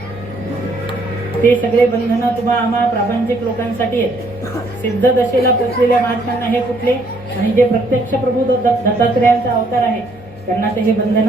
ते सगळे बंधन तुम्हा आम्हा प्रापंचिक लोकांसाठी आहेत. सिद्ध दशेला पोचलेल्या महात्म्यांना हे कुठले, आणि जे प्रत्यक्ष प्रभू दत्तात्रेयांचा अवतार आहे त्यांना ते हे बंधन,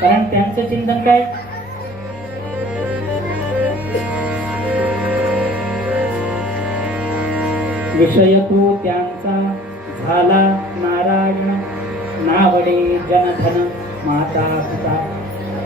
कारण त्यांचं चिंतन काय, विषय तो त्यांचा झाला नारायण, नावडे जनधन माता पिता.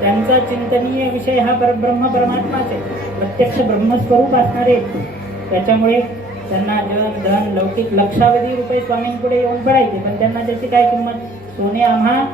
त्यांचा चिंतनीय विषय हा परब्रह्म परमात्माच आहे, प्रत्यक्ष ब्रह्मस्वरूप असणारे. त्याच्यामुळे त्यांना जन धन लौकिक लक्षावधी रुपये स्वामींपुढे येऊन पडायचे, पण त्यांना त्याची काय किंमत, सोने आम्हा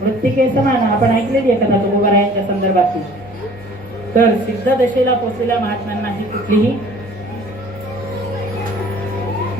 मृत्तिके समान. आपण ऐकलेली आहे कथा तुकोबारायांच्या संदर्भातली. तर सिद्ध दशेला पोचलेल्या महात्म्यांना ही कुठलीही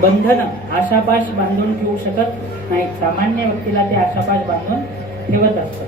बंधन आशापाश बांधून ठेवू शकत नाही. सामान्य व्यक्तीला ते आशापाश बांधून ठेवत असतात.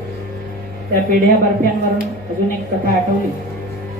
त्या पेढ्या बर्फ्यांवरून अजून एक कथा आठवली.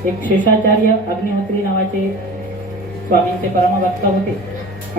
एक शेषाचार्य अग्निहोत्री नावाचे स्वामींचे परमभक्त होते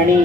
आणि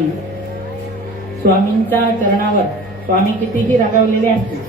स्वामींच्या चरणावर स्वामी कितीही रागावलेले असतील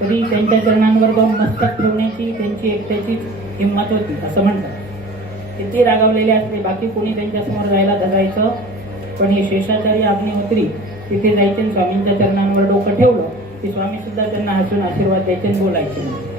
तरी त्यांच्या चरणांवर जाऊन मस्तक ठेवण्याची त्यांची एकट्याचीच हिंमत होती असं म्हणतात. किती रागावलेले असले बाकी कोणी त्यांच्यासमोर जायला धजायचं, पण हे शेषाचार्य अग्निहोत्री तिथे जायचे, स्वामींच्या चरणांवर डोकं ठेवलं की स्वामी सुद्धा त्यांना हसून आशीर्वाद द्यायचे आणि बोलायचे.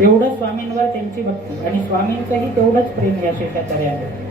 एवढं स्वामींवर त्यांची भक्ती आणि स्वामींचंही तेवढंच प्रेम या शेषाचार्यावर.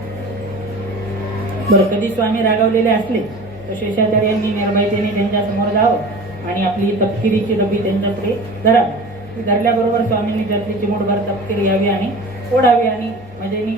बरं, कधी स्वामी रागावलेले असले तर शेषाचार्यांनी निर्भयतेने त्यांच्या समोर जावं आणि आपली तपकिरीची डबी त्यांच्याकडे धरावी. धरल्याबरोबर स्वामींनी त्यातली चिमूटभर तपकीर घ्यावी आणि ओढावी आणि मजेने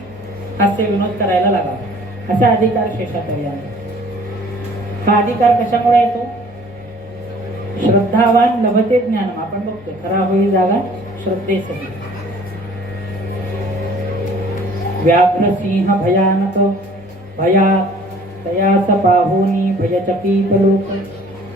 हास्य विनोद करायला लागावा. असा अधिकार शेषाचार्यांना. हा अधिकार कशामुळे येतो, श्रद्धावान लभते ज्ञान. आपण बघतोय खरा होई जागा श्रद्धेसाठी. व्याघ्र सिंह भयानक भया तयास पाहुनी भयचकित लोक,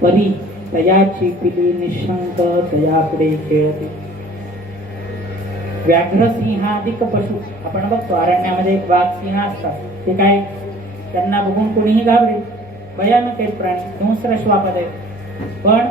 परी तयाची पिली निशंक तया पुढे खेळते. व्याघ्र सिंहाधिक पशु. आपण बघतो अरण्यामध्ये वाघ सिंह असतात, ते काय त्यांना बघून कोणीही घाबरेल. भयानक आहेत प्राणी, हिंस्र श्वापद आहेत. पण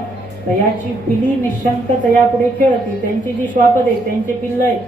तयाची पिली निशंक तया पुढे खेळती. त्यांची जी श्वापद आहेत, त्यांचे पिल्ल आहेत,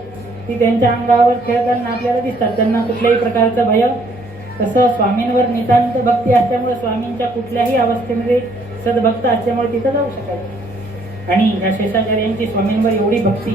ती त्यांच्या अंगावर खेळताना आपल्याला दिसतात. त्यांना कुठल्याही प्रकारचं भय. तसं स्वामींवर नितांत भक्ती असल्यामुळे स्वामींच्या कुठल्याही अवस्थेमध्ये सद्भक्त असल्यामुळे तिथं जाऊ शकायचं. आणि या शेषाचार्यांची स्वामींवर एवढी भक्ती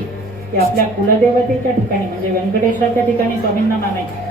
की आपल्या कुलदेवतेच्या ठिकाणी म्हणजे व्यंकटेश्वराच्या ठिकाणी स्वामींना मानायचे.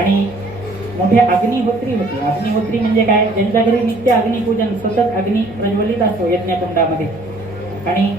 आणि मोठे अग्निहोत्री होते. अग्निहोत्री म्हणजे काय, ज्यांच्या घरी नित्य अग्निपूजन, सतत अग्नी प्रज्वलित असतो यज्ञकुंडामध्ये आणि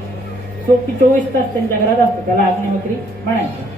24 तास त्यांच्या घरात असतो, त्याला अग्निहोत्री म्हणायचं.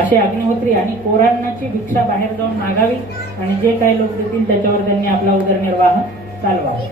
असे अग्निहोत्री आणि कोरांनाची भिक्षा बाहेर जाऊन मागावी आणि जे काही लोक देतील त्याच्यावर त्यांनी आपला उदरनिर्वाह चालवावा.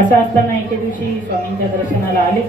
असं असताना एके दिवशी स्वामींच्या दर्शनाला आले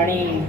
आणि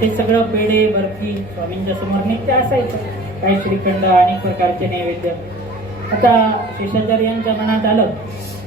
ते सगळं पेढे बर्फी स्वामींच्या समोर नित्य असायचं. काही श्रीखंड अनेक प्रकारचे नैवेद्य. आता शेषाचार्यांच्या मनात आलं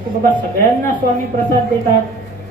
की बाबा सगळ्यांना स्वामी प्रसाद देतात,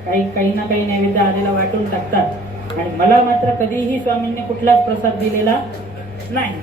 काही ना काही नैवेद्य आलेला वाटून टाकतात आणि मला मात्र कधीही स्वामींनी कुठलाच प्रसाद दिलेला नाही.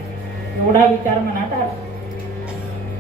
एवढा विचार मनात आला.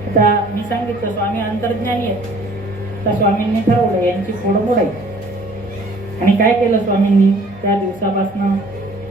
आता मी सांगितलं स्वामी अंतर्ज्ञानी आहेत. तर स्वामींनी ठरवलं यांची फोड मोडायची. आणि काय केलं स्वामींनी, त्या दिवसापासून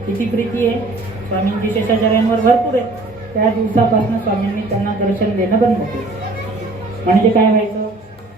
किती प्रीती आहे स्वामींची शेषाचार्यांवर भरपूर आहे. त्या दिवसापासून स्वामींनी त्यांना दर्शन देणं बंद केलं. म्हणजे काय व्हायचं,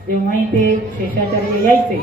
जेव्हाही ते शेषाचार्य यायचे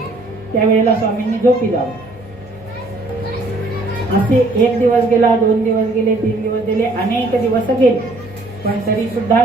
त्यावेळेला स्वामींनी झोपी जावं. असे 1 दिवस गेला, 2 दिवस गेले, 3 दिवस गेले, अनेक दिवस गेले, पण तरी सुद्धा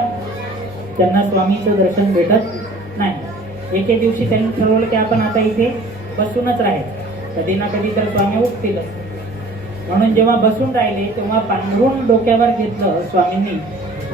त्यांना स्वामीचं दर्शन भेटत नाही. एके दिवशी त्यांनी ठरवलं की आपण आता इथे बसूनच राहायचं, कधी ना कधी तर स्वामी उठतीलच. म्हणून जेव्हा बसून राहिले तेव्हा पांघरून डोक्यावर घेतलं स्वामींनी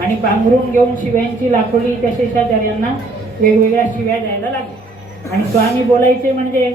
आणि पांघरून घेऊन शिव्यांची लाखोली त्या शेषाचार्यांना वेगवेगळ्या शिव्या द्यायला लागले. आणि स्वामी बोलायचे म्हणजे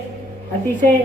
अतिशय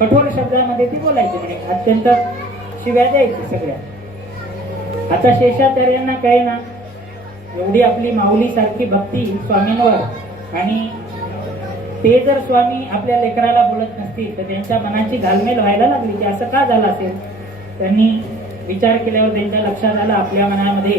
कठोर शब्दामध्ये ती बोलायची, म्हणजे अत्यंत शिव्या द्यायची सगळ्या. आता शेषाचार्यांना काय ना, एवढी आपली माऊली सारखी भक्ती स्वामींवर, आणि ते जर स्वामी आपल्या लेकराला बोलत नसतील तर त्यांच्या मनाची घालमेल व्हायला लागली की असं का झालं असेल. त्यांनी विचार केल्यावर त्यांच्या लक्षात आलं आपल्या मनामध्ये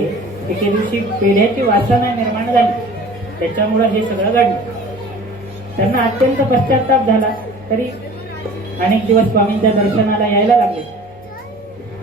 एके दिवशी पेढ्याची वासना निर्माण झाली, त्याच्यामुळं हे सगळं घडलं. त्यांना अत्यंत पश्चाताप झाला, तरी अनेक दिवस स्वामींच्या दर्शनाला यायला लागले.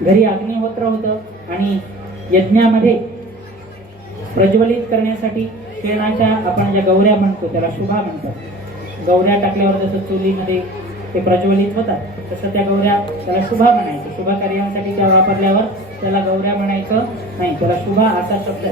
घरी अग्निहोत्र होतं आणि यज्ञामध्ये प्रज्वलित करण्यासाठी शेणाच्या आपण ज्या गौऱ्या म्हणतो त्याला शुभा म्हणतात. गौऱ्या टाकल्यावर जसं चुलीमध्ये ते प्रज्वलित होतात तसं त्या गौऱ्या त्याला शुभा म्हणायचं. शुभ कार्यासाठी त्या वापरल्यावर त्याला गौऱ्या म्हणायचं नाही, त्याला शुभा असा शब्द.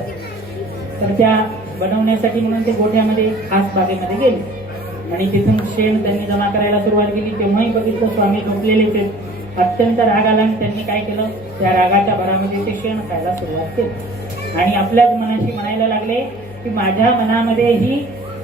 तर त्या बनवण्यासाठी म्हणून ते गोठ्यामध्ये खास बागेमध्ये गेले आणि तिथून शेण त्यांनी जमा करायला सुरुवात केली. तेव्हाही बघितलं स्वामी झोपलेले ते. अत्यंत राग आला आणि त्यांनी काय केलं, त्या रागाच्या भरामध्ये ते शेण खायला सुरुवात केली आणि आपल्याच मनाशी म्हणायला लागले की माझ्या मनामध्ये ही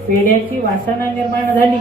पेढ्याची वासना निर्माण झाली,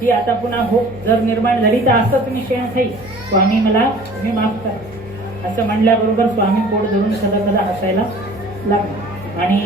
ती आता पुन्हा हो जर निर्माण झाली तर असं तुम्ही शेण खाई, स्वामी मला तुम्ही माफ करा. असं म्हणल्याबरोबर स्वामी पोट धरून सदा हसायला लागले आणि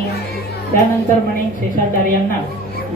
त्यानंतर म्हणे शेषाचार्यांना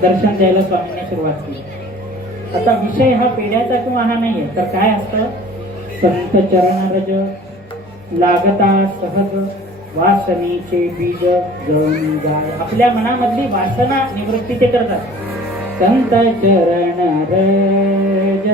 दर्शन द्यायला स्वामींनी सुरुवात केली. आता विषय हा पेढ्याचा किंवा हा नाहीये, तर काय असतं, संत चरण रज लागता सहज वासनेचे बीज जळून जाय. आपल्या मनामधली वासना निवृत्ती ते करतात. संत चरण रज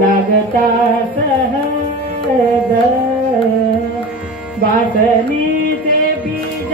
लागता सहज वासनेचे बीज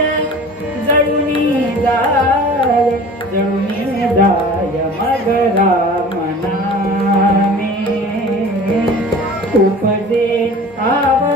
जळून जाय, जळून जाय मग राम नामे उपदे आवडी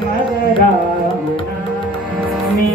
मग राम नामे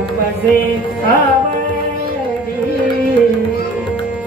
उपदे आवडी.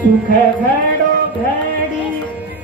सुख घडो घडी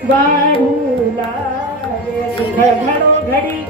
वाढू लागे, सुख घडो घडी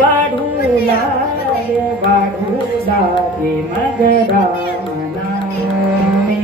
वाढू लागे, वाढू लागे मग राम नामे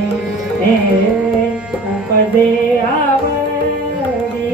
उपदे आवडी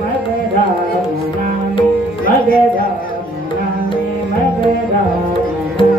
मग राम नामे, मग राम नामे, मग राम नामे.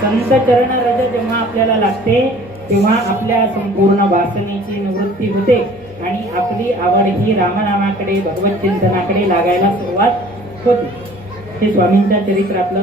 संत चरण रज जेव्हा आपल्याला लागते तेव्हा आपल्या संपूर्ण वासनेची निवृत्ती होते आणि आपली आवड ही रामनामाकडे भगवत चिंतनाकडे लागायला सुरुवात होते. हे स्वामींच्या चरित्रातलं.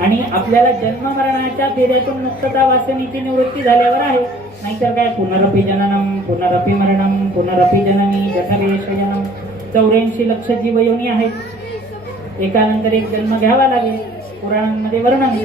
आणि आपल्याला जन्म मरणाच्या फेऱ्यातून मुक्तता वासनेची निवृत्ती झाल्यावर आहे, नाहीतर काय पुनरपि जननम पुनरपि मरणम पुनरपि जननी जठरे शयनम. 84 लक्ष जीवयोनी आहेत, एकानंतर एक जन्म घ्यावा लागेल. पुराणांमध्ये वर्णन आहे.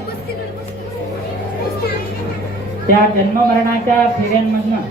त्या जन्म मरणाच्या फेऱ्यांमधनं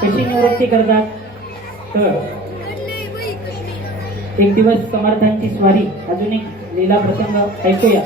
कशी निवृत्ती करतात, तर एक दिवस समर्थांची स्वारी, अजून एक लीला प्रसंग ऐकूया.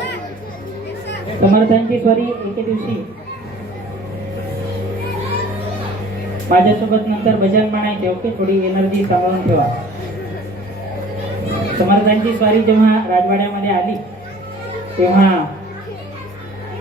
समर्थांची स्वारी एके दिवशी, माझ्यासोबत नंतर भजन म्हणायचे, ओके, थोडी एनर्जी सांभाळून ठेवा. समर्थांची स्वारी जेव्हा राजवाड्यामध्ये आली तेव्हा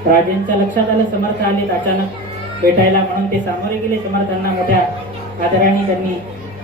राजांच्या लक्षात आलं समर्थ आलेत अचानक भेटायला, म्हणून ते सामोरे गेले. समर्थांना मोठ्या आदराने त्यांनी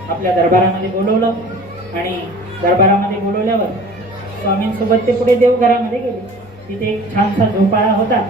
आपल्या दरबारामध्ये बोलवलं आणि दरबारामध्ये बोलवल्यावर स्वामींसोबत ते पुढे देवघरामध्ये गेले. तिथे एक छानसा झोपाळा होता,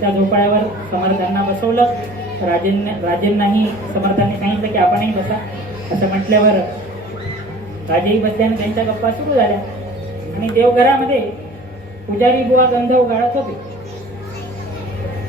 त्या झोपाळ्यावर समर्थांना बसवलं. राजेंनाही समर्थांनी सांगितलं की आपणही बसा. असं म्हटल्यावर राजेही बसले आणि त्यांच्या गप्पा सुरू झाल्या. आणि देवघरामध्ये पुजारी बुवा गंध उगाळत होते,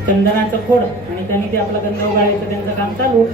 चंदनाचं खोड, आणि त्यांनी ते आपला गंध उगाळायचं त्यांचं काम चालू.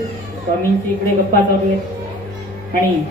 स्वामींची इकडे गप्पा चालू आहेत. आणि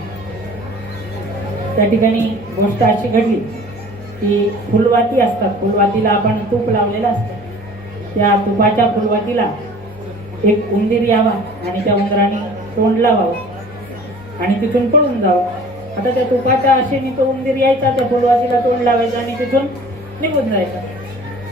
त्या ठिकाणी गोष्ट अशी घडली की फुलवाती असतात, फुलवातीला आपण तूप लावलेलं असतं. त्या तुपाच्या फुलवातीला एक उंदीर यावा आणि त्या उंदराने तोंड लावावं आणि तिथून पळून जावं. आता त्या तुपाच्या आशेने तो उंदीर यायचा, त्या फुलवातीला तोंड लावायचं आणि तिथून निघून जायचा.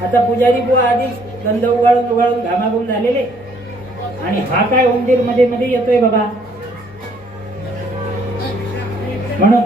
आता पुजारी बुवा आधीच गंध उगाळून उगाळून घामाघूम झालेले आणि हा काय उंदीर मध्ये मध्ये येतोय बाबा. म्हणून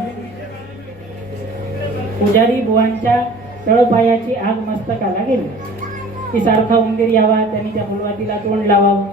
पुजारी बुवांच्या तळपायाची आग मस्तकाला गेली की सारखा उंदीर यावा, त्यांनी त्या फुलवातीला तोंड लावावं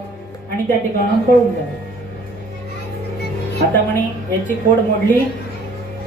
आणि त्या ठिकाणाहून पळून जावं. आता म्हणे याची खोड मोडली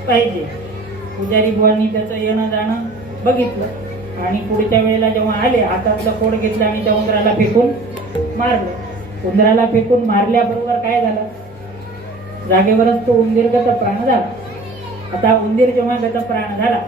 पाहिजे. पुजारी बुवांनी त्याचं येणं जाणं बघितलं आणि पुढच्या वेळेला जेव्हा आले हातातलं खोड घेतलं आणि त्या उंदराला फेकून मारलं. उंदराला फेकून मारल्याबरोबर काय झालं, जागेवरच तो उंदीर गतप्राण झाला. आता उंदीर जेव्हा गतप्राण झाला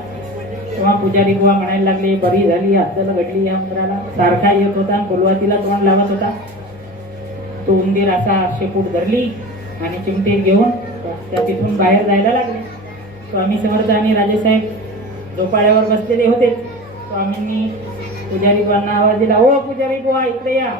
तेव्हा पुजारी बुवा म्हणायला लागले, बरी झाली, हद्दल घडली या उंदराला. सारखा येत होता, फुलवातीला तोंड लावत होता. तो उंदीर असा शेपूट धरली आणि चिमटे घेऊन त्या तिथून बाहेर जायला लागले. स्वामी समर्थ आणि राजेसाहेब झोपाळ्यावर बसलेले होते. स्वामींनी पुजारी बुवांना आवाज दिला, ओ पुजारी बुवा इकडे या.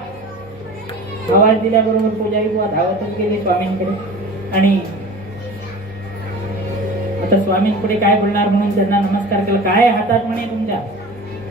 आवाज दिल्याबरोबर पुजारी बुवा धावतच गेले स्वामींकडे आणि आता स्वामींपुढे काय बोलणार म्हणून त्यांना नमस्कार केला. काय हातात म्हणे तुमच्या?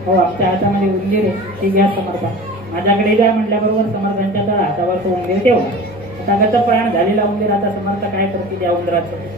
हो आमच्या हातामध्ये उंदीर आहे, ते घ्या समर्था. माझ्याकडे द्या म्हटल्याबरोबर समर्थांच्या तर हातावर तो उंदीर ठेवला. आता गतप्राण झालेला उंदीर, आता समर्थ काय करते त्या उंदराचं?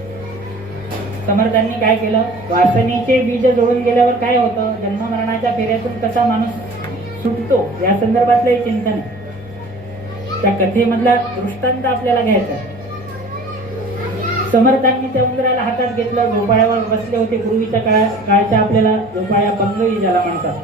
समर्थांनी काय केलं, वासनेचे बीज जोडून गेल्यावर काय होतं, जन्म मरणाच्या फेऱ्यातून कसा माणूस सुटतो या संदर्भातलं चिंतन आहे. त्या कथेमधला दृष्टांत आपल्याला घ्यायचा. समर्थांनी त्या उंदराला हातात घेतलं, झोपाळ्यावर बसले होते. पूर्वीच्या काळच्या आपल्याला झोपाळ्या पंगई ज्याला म्हणतात,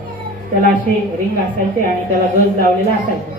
त्याला असे रिंग असायचे आणि त्याला गज लावलेला असायचा.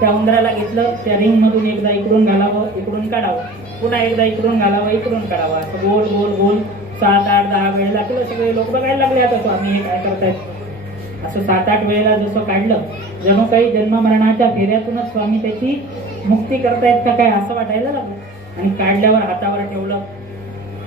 त्या उंदराला घेतलं, त्या रिंग मधून एकदा इकडून घालावं, इकडून काढावं, पुन्हा एकदा इकडून घालावं, इकडून काढावं, असं गोल गोल गोल 7, 8, 10 वेळेला केलं. सगळे लोक बघायला लागले, आता स्वामी हे काय करतायत. असं 7, 8 वेळेला जसं काढलं, जणू काही जन्म मरणाच्या फेऱ्यातूनच स्वामी त्याची मुक्ती करतायत का काय असं वाटायला लागलं. आणि काढल्यावर हातावर ठेवलं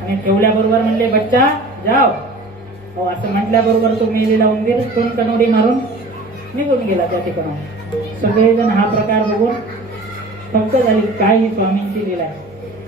आणि ठेवल्याबरोबर म्हणले, बच्चा जाओ. हो असं म्हटल्याबरोबर तो मेलेला उंदीर तोंड कनोडी मारून निघून गेला त्या ठिकाणी. सगळेजण हा प्रकार बघून फक्त झाली, काय ही स्वामींची लीला आहे,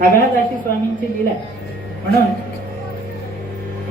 आघात अशी स्वामींची लीला आहे. म्हणून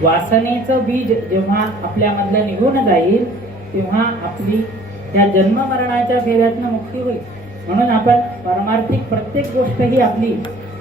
वासनेचं बीज जेव्हा आपल्यामधलं निघून जाईल तेव्हा आपली त्या जन्म मरणाच्या फेऱ्यातनं मुक्ती होईल. म्हणून आपण परमार्थिक प्रत्येक गोष्ट ही आपली,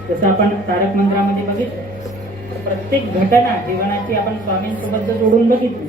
जसं आपण तारक मंत्रामध्ये बघितलं, प्रत्येक घटना जीवनाची आपण स्वामींसोबत जोडून बघितली.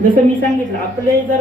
जसं मी सांगितलं, आपले जर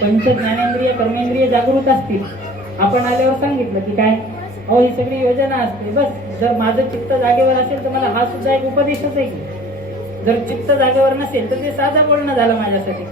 पंच ज्ञानेंद्रिय कर्मेंद्रिय जागृत असतील, आपण आल्यावर सांगितलं की काय, अहो ही सगळी योजना असते. बस जर माझं चित्त जागेवर असेल तर मला हा सुद्धा एक उपदेशच आहे की जर चित्त जागेवर नसेल तर ते साधं बोलणं झालं माझ्यासाठी.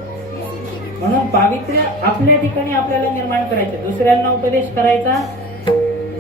म्हणून पावित्र्य आपल्या ठिकाणी आपल्याला निर्माण करायचं, दुसऱ्यांना उपदेश करायचा,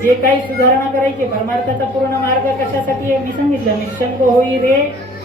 जे काही सुधारणा करायची. परमार्थाचा पूर्ण मार्ग कशासाठी आहे मी सांगितलं, निशंक होई रे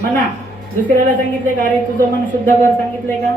मना. दुसऱ्याला सांगितलंय का, अरे तुझं मन शुद्ध कर, सांगितलंय का?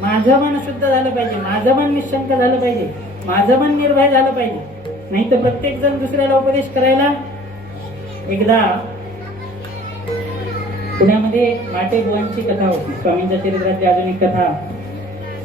माझं मन शुद्ध झालं पाहिजे, माझं मन निशंक झालं पाहिजे, माझं मन निर्भय झालं पाहिजे. नाही तर प्रत्येक जण दुसऱ्याला उपदेश करायला. एकदा पुण्यामध्ये माटे बुवांची कथा होती. स्वामींच्या चरित्राची अजून एक कथा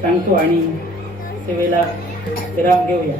सांगतो आणि सेवेला विराम घेऊया.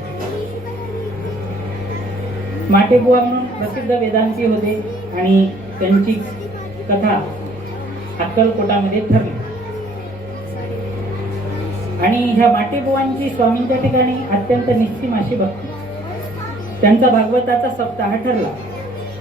माटे बुवा म्हणून प्रसिद्ध वेदांती होते आणि त्यांची कथा अक्कलकोटामध्ये ठरली. आणि ह्या माटे बुवांची स्वामींच्या ठिकाणी अत्यंत निश्चिम अशी भक्ती. त्यांचा भागवताचा सप्ताह ठरला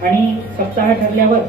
आणि सप्ताह ठरल्यावर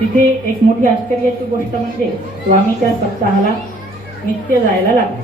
तिथे एक मोठी आश्चर्याची गोष्ट म्हणजे स्वामीच्या सप्ताहाला नित्य जायला लागले.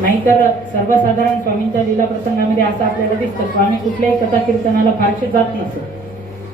नाहीतर सर्वसाधारण स्वामींच्या लीला प्रसंगामध्ये असं आपल्याला दिसतं, स्वामी कुठल्याही कथा कीर्तनाला फारसे जात नसत.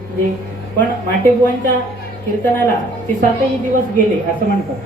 म्हणजे पण माटेबुवांच्या कीर्तनाला ते 7ही दिवस गेले असं म्हणतात.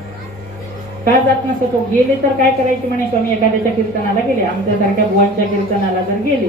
का जात नसतो? गेले तर काय करायचे म्हणे, स्वामी एखाद्याच्या कीर्तनाला गेले, आमच्यासारख्या बुवांच्या कीर्तनाला जर गेले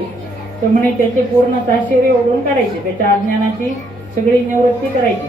तर म्हणे त्याचे पूर्ण ताशेरे ओढून काढायचे, त्याच्या अज्ञानाची सगळी निवृत्ती करायची.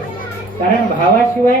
कारण भावाशिवाय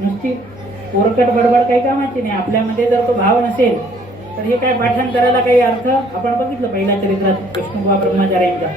नुसती कोरकट बडबड काही कामाची नाही. आपल्यामध्ये जर तो भाव नसेल तर हे काय पाठांतराला काही अर्थ. आपण बघितलं पहिल्या चरित्रात विष्णुबुवा ब्रह्मचार्यांच्या.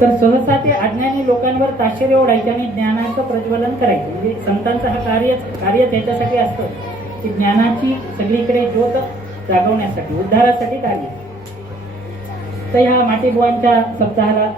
तर सहसा ते अज्ञानी लोकांवर ताशेरे ओढायचे आणि ज्ञानाचं प्रज्वलन करायचं. म्हणजे संतांचं हा कार्य त्याच्यासाठी असतं की ज्ञानाची सगळीकडे ज्योत जागवण्यासाठी, उद्धारासाठी आली. तर ह्या माटीबुवांच्या सप्ताहाला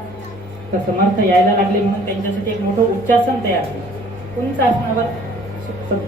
तर समर्थ यायला लागले म्हणून त्यांच्यासाठी एक मोठं उच्चासन तयार केलं. कोणीच आसनावर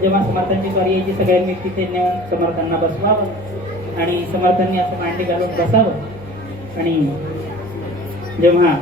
जेव्हा समर्थांची स्वारी यायची सगळ्यांनी तिथे नेऊन समर्थांना बसवावं आणि समर्थांनी असं मांडी घालून बसावं. आणि जेव्हा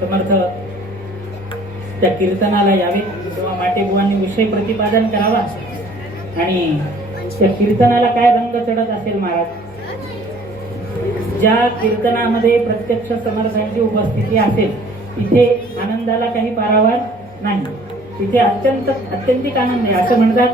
समर्थ त्या कीर्तनाला यावे तेव्हा माटेबुवांनी विषय प्रतिपादन करावा. आणि त्या कीर्तनाला काय रंग चढत असेल महाराज, ज्या कीर्तनामध्ये प्रत्यक्ष समर्थांची उपस्थिती असेल तिथे आनंदाला काही पारावार नाही, तिथे अत्यंतिक आनंद आहे. असं म्हणतात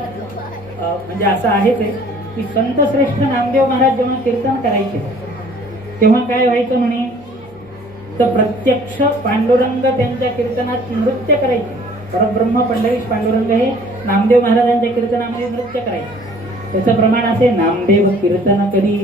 म्हणजे असं आहेच आहे की संत श्रेष्ठ नामदेव महाराज जेव्हा कीर्तन करायचे तेव्हा काय व्हायचं म्हणे, तर प्रत्यक्ष पांडुरंग त्यांच्या कीर्तनात नृत्य करायचे. परब्रह्म पंढरीश पांडुरंग हे नामदेव महाराजांच्या कीर्तनामध्ये नृत्य करायचे. त्याचं प्रमाण असे, नामदेव कीर्तन करी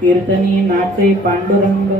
कीर्तनी नाचे पांडुरंग.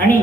आणि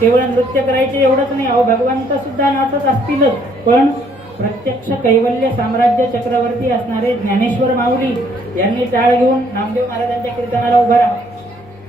केवळ नृत्य करायचे एवढंच नाही, अहो भगवंत सुद्धा नाचत असतीलच, पण प्रत्यक्ष कैवल्य साम्राज्य चक्रवर्ती असणारे ज्ञानेश्वर माऊली यांनी टाळ घेऊन नामदेव महाराजांच्या कीर्तनाला उभा राहा.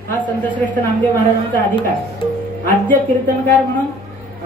हा संतश्रेष्ठ नामदेव महाराजांचा अधिकार. आद्य कीर्तनकार म्हणून,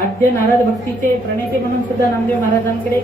आद्य नारद भक्तीचे प्रणेते म्हणून सुद्धा नामदेव महाराजांकडे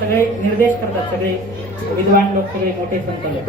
सगळे निर्देश करतात, सगळे विद्वान लोक, सगळे मोठे संत लोक.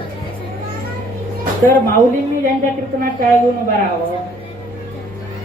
तर माऊलींनी ज्यांच्या कीर्तनात टाळ घेऊन उभा राहावं,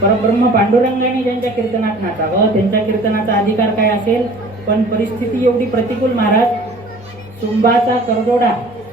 परब्रह्म पांडुरंगाने ज्यांच्या कीर्तनात नाचावं, त्यांच्या कीर्तनाचा अधिकार काय असेल. पण परिस्थिती एवढी प्रतिकूल महाराज, सुंबाचा करदोडा,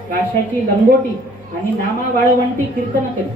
काशाची लंगोटी आणि नामा वाळवंटी कीर्तन करी.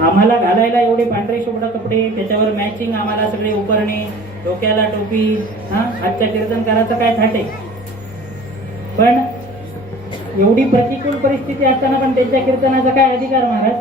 आम्हाला घालायला एवढे पांढरे शुभ्र कपडे, त्याच्यावर मॅचिंग आम्हाला सगळे उपरणे, डोक्याला टोपी. आजच्या कीर्तनकाराचं काय थाटे. पण एवढी प्रतिकूल परिस्थिती असताना पण त्यांच्या कीर्तनाचा काय अधिकार महाराज,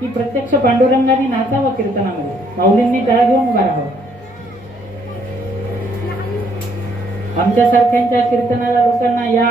की प्रत्यक्ष पांडुरंगाने नाचावं कीर्तनामध्ये, माऊलींनी टाळ घेऊन उभा राहावं. आमच्यासारख्यांच्या कीर्तनाला लोकांना या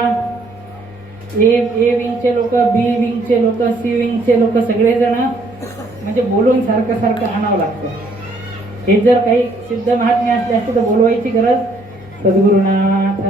ए विंगचे लोक, बी विंगचे लोक, सी विंगचे लोक सगळेजण म्हणजे बोलून सारखं सारखं आणावं लागतं. हे जर काही सिद्ध महात्म्य असले असते तर बोलवायची गरज सद्गुरुनाथ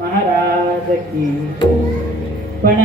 महाराज की. पण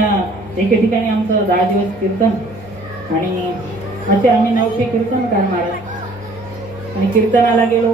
एके ठिकाणी आमचं 10 दिवस कीर्तन आणि असे आम्ही 900 कीर्तनकार महाराज. आणि कीर्तनाला गेलो.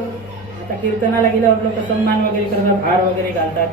आता कीर्तनाला गेल्यावर लोक सन्मान वगैरे करतात, हार वगैरे घालतात,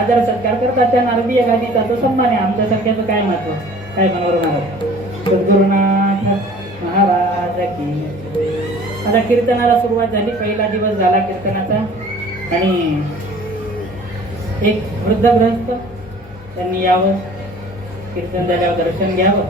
आदर सत्कार करतात. त्या नारदीय गादीचा तो सन्मान आहे. आमच्यासारख्याचं काय महत्व, काय मनोरम महाराज. सद्गुरुनाथ महाराज की. आता कीर्तनाला सुरुवात झाली. पहिला दिवस झाला कीर्तनाचा. आणि एक वृद्ध गृहस्थ त्यांनी यावं, कीर्तन झाल्यावर दर्शन घ्यावं,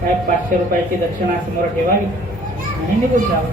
काय 500 रुपयाची दक्षिणा समोर ठेवावी आणि निघून जावं.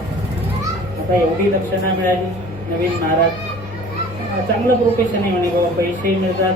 आता एवढी दक्षिणा मिळाली. नवीन महाराज, चांगलं प्रोफेशन आहे म्हणे बाबा, पैसे मिळतात.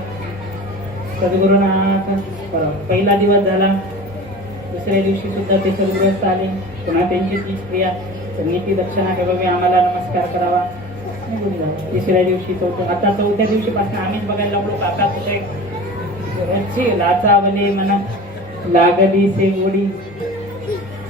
सद्गुरुनाथ. पहिला दिवस झाला. दुसऱ्या दिवशी सुद्धा ते सद्गृहस्थ आले. पुन्हा त्यांची तीच क्रिया, त्यांनी ती दक्षिणा ठेवावी, आम्हाला नमस्कार करावा, निघून जावं. तिसऱ्या दिवशी आता चौथ्या दिवशीपासून आम्हीच बघायला लागलो, काका कुठे घरची लाचावले म्हणा लागली से गोडी,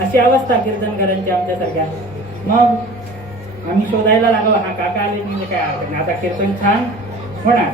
अशी अवस्था कीर्तनकारांची आमच्यासारख्या. मग आम्ही शोधायला लागलो, हा काका आले म्हणजे काय अर्थ नाही, आता कीर्तन छान होणार.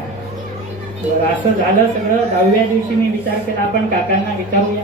बरं, असं झालं सगळं. 10व्या दिवशी मी विचार केला, आपण काकांना विचारूया.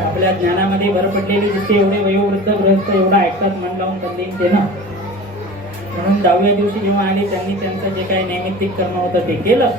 आपल्या ज्ञानामध्ये भर पडलेली दिसते, एवढे वयोवृद्ध गृहस्थ एवढा ऐकतात, मन लावून तल्लीन ते ना. म्हणून 10व्या दिवशी जेव्हा आले त्यांनी त्यांचं जे काही नैमित्तिक करणं होतं ते केलं.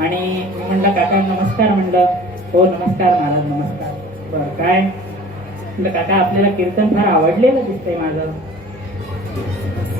आणि मी म्हणलं, काका नमस्कार. म्हणलं, हो नमस्कार महाराज, नमस्कार. बरं, काय म्हणलं, काका आपल्याला कीर्तन फार आवडलेलं दिसतंय माझं.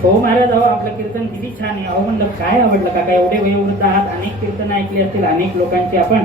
हो महाराज, अहो आपलं कीर्तन किती छान आहे. अहो म्हणलं, काय आवडलं काका, एवढे वयोवृद्ध आहात, अनेक कीर्तन ऐकली असतील अनेक लोकांची, आपण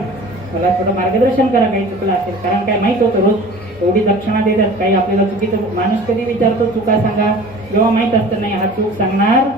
मला थोडं मार्गदर्शन करा, काही चुकलं असेल. कारण काय माहित होतं, रोज एवढी दक्षिणा देतात, काही आपल्याला चुकीचं. माणूस कधी विचारतो चुका सांगा, जेव्हा माहित असतं नाही हा चूक सांगणार,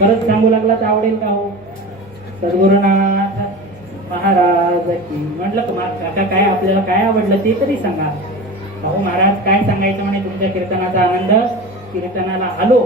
परत सांगू लागला तर आवडेल का. हो सद्गुरुनाथ महाराज की. म्हटलं काका काय आपल्याला काय आवडलं ते तरी सांगा. अहो महाराज काय सांगायचं म्हणे, तुमच्या कीर्तनाचा आनंद. कीर्तनाला आलो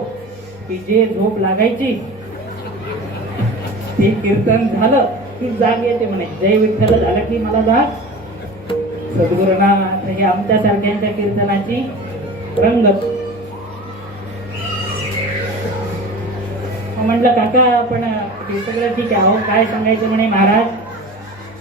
की जे झोप लागायची ते कीर्तन झालं की जाग येते म्हणे. जय विठ्ठल झालं की मला जाग. सद्गुरुनाथ हे आमच्या सारख्यांच्या कीर्तनाची रंगत. म्हटलं काका पण हे सगळं ठीक आहे, अहो काय सांगायचं म्हणे महाराज,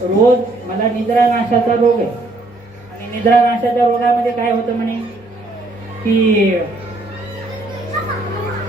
रोज मला निद्रानाशाचा रोग आहे आणि निद्रानाशाच्या रोगामध्ये काय होतं म्हणे की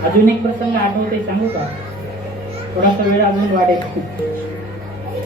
अजून एक प्रसंग आठवते, सांगू का? थोडासा वेळ अजून वाढेल.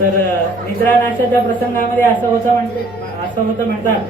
तर निद्रानाशाच्या प्रसंगामध्ये असं होतं म्हणतात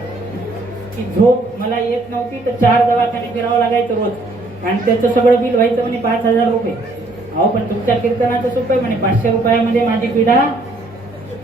की झोप मला येत नव्हती तर 4 दवाखाने फिरावं लागायचं रोज आणि त्याचं सगळं बिल व्हायचं म्हणे 5,000 रुपये. अहो पण तुमच्या कीर्तनाचं सोपं आहे म्हणे, 500 रुपयामध्ये माझी पिढा.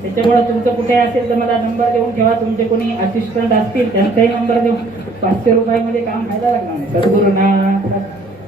त्याच्यामुळे तुमचं कुठे असेल तर मला नंबर देऊन ठेवा, तुमचे कोणी असिस्टंट असतील त्यांचाही नंबर देऊन 500 रुपयामध्ये काम व्हायला लागणार नाही. सद्गुरुनाथ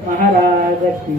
महाराज की.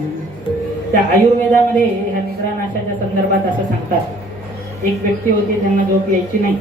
त्या आयुर्वेदामध्ये ह्या निद्रानाशाच्या संदर्भात असं सांगतात, एक व्यक्ती होती त्यांना झोप यायची नाही.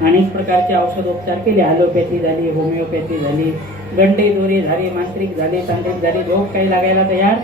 अनेक प्रकारचे औषधोपचार केले, ॲलोपॅथी झाली, होमिओपॅथी झाली, गंडे दोरे झाली, मांत्रिक झाले, तांत्रिक झाले, झोप काही लागायला तयार.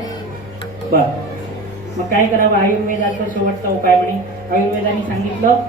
मग काय करावं? आयुर्वेदाचा शेवटचा उपाय म्हणे. आयुर्वेदाने सांगितलं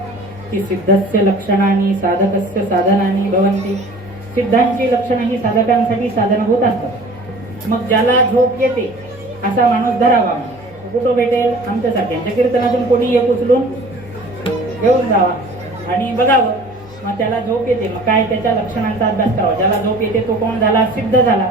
की सिद्धस्य लक्षणांनी साधकस्य साधनानी भवन्ति. सिद्धांची लक्षणं ही साधकांसाठी साधनभूत असतात. मग ज्याला झोप येते असा माणूस धरावा. कुठं भेटेल? आमच्यासारख्यांच्या कीर्तनातून कोणी एक उचलून घेऊन जावा आणि बघावं. मग त्याला झोप येते, मग काय त्याच्या लक्षणांचा अभ्यास करावा. ज्याला झोप येते तो कोण झाला? सिद्ध झाला.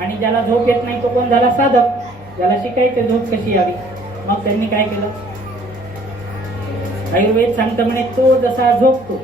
आणि ज्याला झोप येत नाही तो कोण झाला? साधक. ज्याला शिकायचं झोप कशी यावी. मग त्यांनी काय केलं? आयुर्वेद सांगतं म्हणे तो जसा झोपतो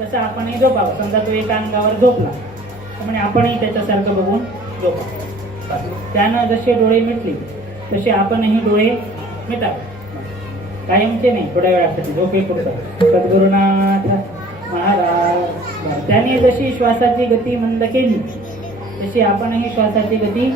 तसा आपणही झोपावं. समजा तो एका अंगावर झोपला तर म्हणे आपणही त्याच्यासारखं बघून झोपावं. त्यानं जसे डोळे मिटले तसे आपणही डोळे मिटावे. कायमचे नाही, थोड्या वेळासाठी झोपे पुरतं. सद्गुरुनाथ महाराज. त्याने जशी श्वासाची गती मंद केली तशी आपणही श्वासाची गती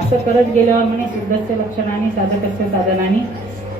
असं करत गेल्यावर म्हणे सिद्धस्य लक्षणांनी साधकस्य साधनानी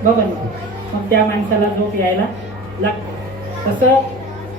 भवन्ति. मग त्या माणसाला झोप यायला लागते. तसं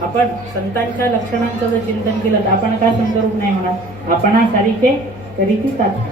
आपण संतांच्या लक्षणांचं जर चिंतन केलं तर आपण का संतरूप नाही होणार? आपणा सारिखे तरी ती साधना.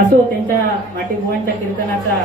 असो, त्यांच्या माटेबुवांच्या कीर्तनाचा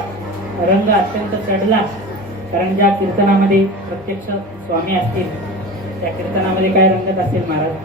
रंग अत्यंत चढला, कारण ज्या कीर्तनामध्ये प्रत्यक्ष स्वामी असतील त्या कीर्तनामध्ये काय रंगत असेल महाराज.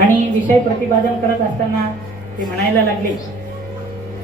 आणि विषय प्रतिपादन करत असताना ते म्हणायला लागले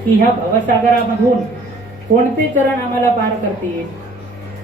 की ह्या भवसागरामधून कोणते चरण आम्हाला पार करतील?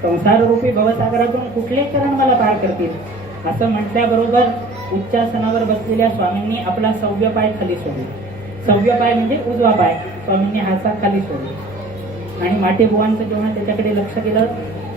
संसार रूपी भवसागरातून कुठले चरण मला पार करतील? असं म्हटल्याबरोबर उच्चासनावर बसलेल्या स्वामींनी आपला सव्य पाय खाली सोडला. सव्य पाय म्हणजे उजवा पाय. स्वामींनी हासा खाली सोडला आणि माटेबुवांचं जेव्हा त्याच्याकडे लक्ष केलं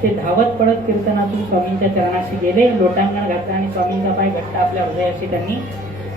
ते धावत पडत कीर्तनातून स्वामींच्या चरणाशी गेले, लोटांगण घातलं आणि स्वामींचा पाय घट्ट आपल्या हृदयाशी त्यांनी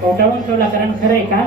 कवटाळून ठेवला. कारण खरंय का?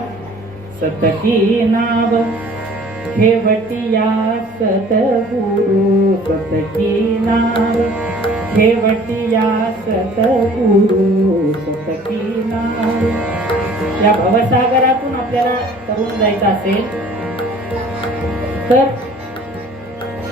सतकी नाव ठेवटिया सतगुरु. सतकी नाव ठेवटिया सतगुरु. सतकी नाव. या भवसागरातून आपल्याला तरुण जायचं असेल तर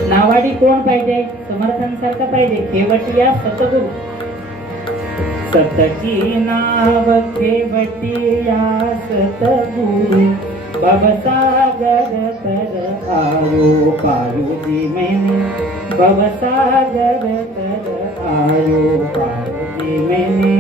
नावाडी कोण पाहिजे? समर्थांसारखा पाहिजे. ठेवटिया सतगुरु. सतकी नाव ठेवटिया सतगुरु. भवसागर तर आयो पारुजी मैंने. भवसागर तर आयो पारुजी मैंने.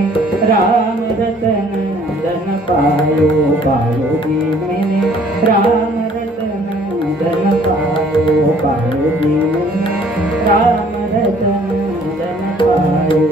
राम रतन धन पायो पारुजी मैंने. राम रतन धन पायो पारुजी मैंने. राम रतन धन पायो.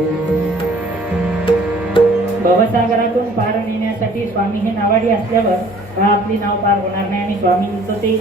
भवसागरातून पार नेण्यासाठी स्वामी हे नावाडी असल्यावर का आपली नाव पार होणार नाही? आणि स्वामींचं ते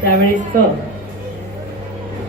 त्यावेळेस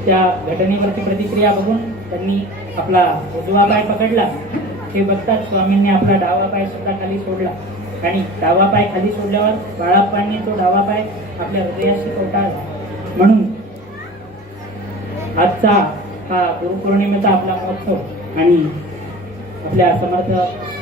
त्या घटनेवरती प्रतिक्रिया बघून त्यांनी आपला उजवा पाय पकडला. हे बघतात स्वामींनी आपला डावा पाय सुद्धा खाली सोडला आणि डावा पाय खाली सोडल्यावर बाळाप्पांनी तो डावा पाय आपल्या हृदयाशी कवटाळला. म्हणून आजचा हा गुरुपौर्णिमेचा आपला महोत्सव आणि आपल्या समर्थ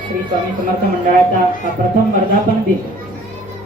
श्री स्वामी समर्थ मंडळाचा हा प्रथम वर्धापन दिन.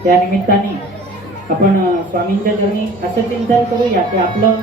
त्या निमित्ताने आपण स्वामींच्या चरणी असं चिंतन करूया की आपलं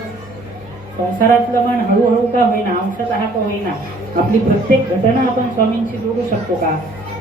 संसारातलं मन हळूहळू का होईना, अंशतः का होईना, आपली प्रत्येक घटना आपण स्वामींशी जोडू शकतो का?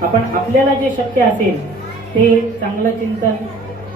आपण आपल्याला जे शक्य असेल ते चांगलं चिंतन,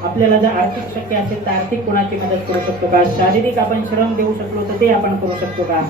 आपल्याला जर आर्थिक शक्य असेल तर आर्थिक कोणाची मदत करू शकतो का? शारीरिक आपण श्रम देऊ शकलो तर ते आपण करू शकतो का?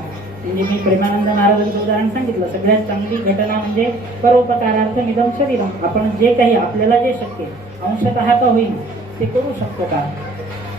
म्हणजे मी प्रेमानंद महाराजांचं उदाहरण सांगितलं. सगळ्यात चांगली घटना म्हणजे परोपकारार्थ निधम शरीरम. आपण जे काही आपल्याला जे शक्य अंशतः का होईना ते करू शकतो का?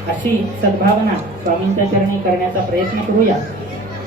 अशी सद्भावना स्वामींच्या चरणी करण्याचा प्रयत्न करूया.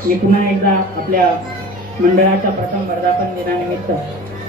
मी पुन्हा एकदा आपल्या मंडळाच्या प्रथम वर्धापन दिनानिमित्त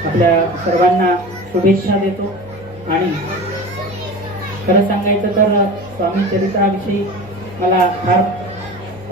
आपल्या सर्वांना शुभेच्छा देतो. आणि खरं सांगायचं तर स्वामी चरित्राविषयी मला फार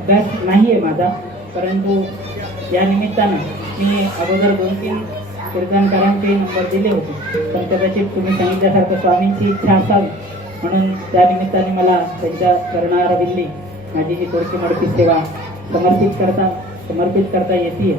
अभ्यास नाही आहे माझा, परंतु या निमित्तानं मी अगोदर 2-3 कीर्तनकारांचे नंबर दिले होते, पण कदाचित तुम्ही सांगितल्यासारखं स्वामींची इच्छा असावी म्हणून त्या निमित्ताने मला त्यांच्या चरणारविंदी माझी ही थोडकी मोडकी सेवा समर्पित करता येते.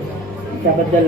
त्याबद्दल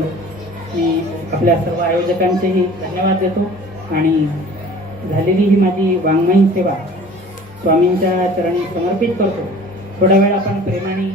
मी आपल्या सर्व आयोजकांचेही धन्यवाद देतो. आणि झालेली ही माझी वाङ्मयीन सेवा स्वामींच्या चरणी समर्पित करतो. थोडा वेळ आपण प्रेमाने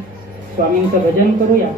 स्वामींचं भजन करूया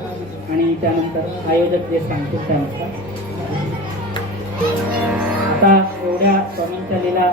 आणि त्यानंतर आयोजक जे सांगतील त्यानुसार. आता एवढ्या स्वामींच्या लीला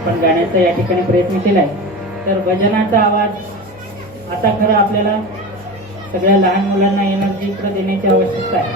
आपण गाण्याचा या ठिकाणी प्रयत्न केलाय, तर भजनाचा आवाज आता खरं आपल्याला सगळ्या लहान मुलांना एनर्जी देण्याची आवश्यकता आहे.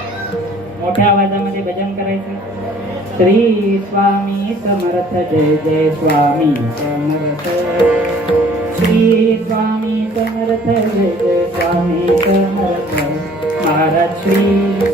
मोठ्या आवाजामध्ये भजन करायचं. श्री स्वामी समर्थ, जय जय स्वामी समर्थ. श्री स्वामी समर्थ, जय जय स्वामी समर्थ. महाराज श्री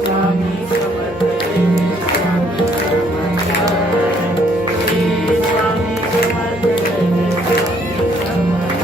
स्वामी समर्थ, जय जय स्वामी समर्थ. श्री स्वामी समर्थ, जय जय स्वामी समर्थ.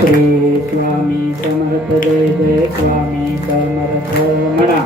श्री स्वामी समर्थ, जय जय स्वामी समर्थ. म्हणा.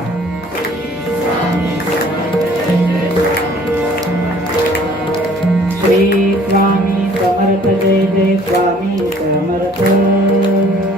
श्री स्वामी समर्थ, जय जय स्वामी समर्थ.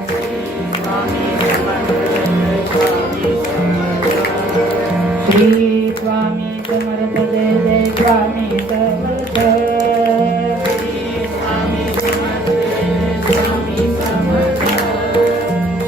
श्री स्वामी समर्थ, जय जय स्वामी समर्थ. श्री स्वामी समर्थ, जय जय स्वामी समर्थ.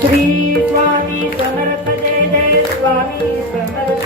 श्री स्वामी समर्थ, जय जय स्वामी समर्थ.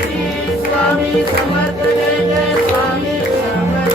श्री स्वामी समर्थ, जय जय स्वामी समर्थ.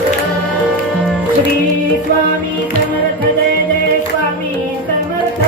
श्री स्वामी समर्थ, जय जय स्वामी समर्थ.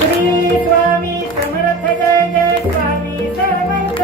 श्री स्वामी समर्थ, जय जय स्वामी समर्थ.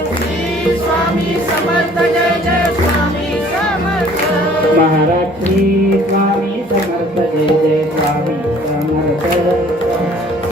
श्री स्वामी समर्थ, जय जय स्वामी समर्थ. महाराज श्री स्वामी समर्थ, जय जय स्वामी समर्थ.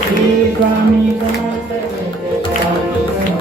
श्री स्वामी समर्थ, जय जय स्वामी समर्थ.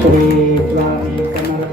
श्री स्वामी समर्थ.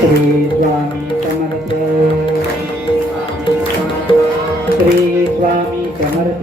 श्री स्वामी समर्थ. श्री स्वामी समर्थ.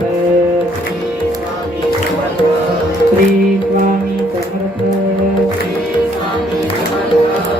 श्री स्वामी समर्थ.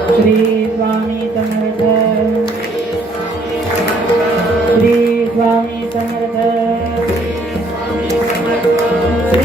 श्री स्वामी समर्थ. श्री स्वामी समर्थ. श्री स्वामी समर्थ.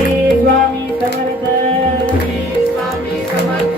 श्री स्वामी समर्थ.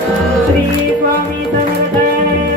श्री स्वामी समर्थ. श्री स्वामी समर्थ.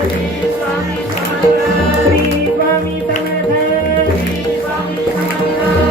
श्री स्वामी समर्थ.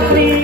श्री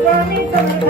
स्वामी समर्थ.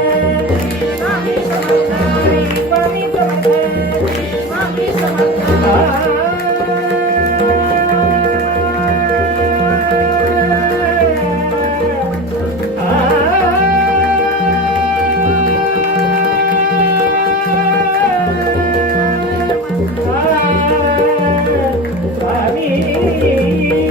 श्री स्वामी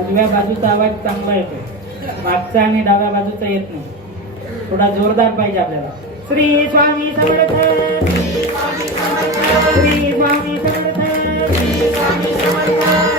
उजव्या बाजूचा आवाज चांगला येतो, मागचा आणि डाव्या बाजूचा येत नाही. थोडा जोरदार पाहिजे आपल्याला. श्री स्वामी समर्थ. श्री स्वामी समर्थ. श्री स्वामी समर्थ.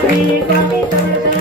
श्री स्वामी समर्थ.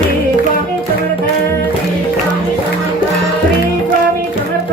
श्री स्वामी समर्थ. श्री स्वामी समर्थ. श्री स्वामी समर्थ.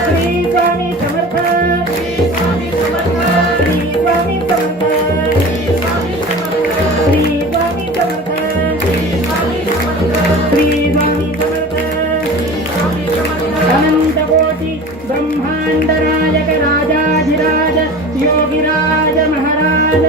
श्री स्वामी समर्थ. श्री स्वामी समर्थ. श्री स्वामी समर्थ. श्री स्वामी समर्थ. श्री स्वामी समर्थ. श्री स्वामी समर्थ. श्री स्वामी समर्थ. श्री स्वामी समर्थ. श्री स्वामी समर्थ. अनंत कोटि ब्रह्मांड राजक राजाधिराज योगिराज महाराज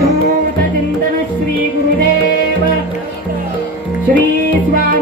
अवधूत चिंतन श्री गुरुदेव श्री स्वामी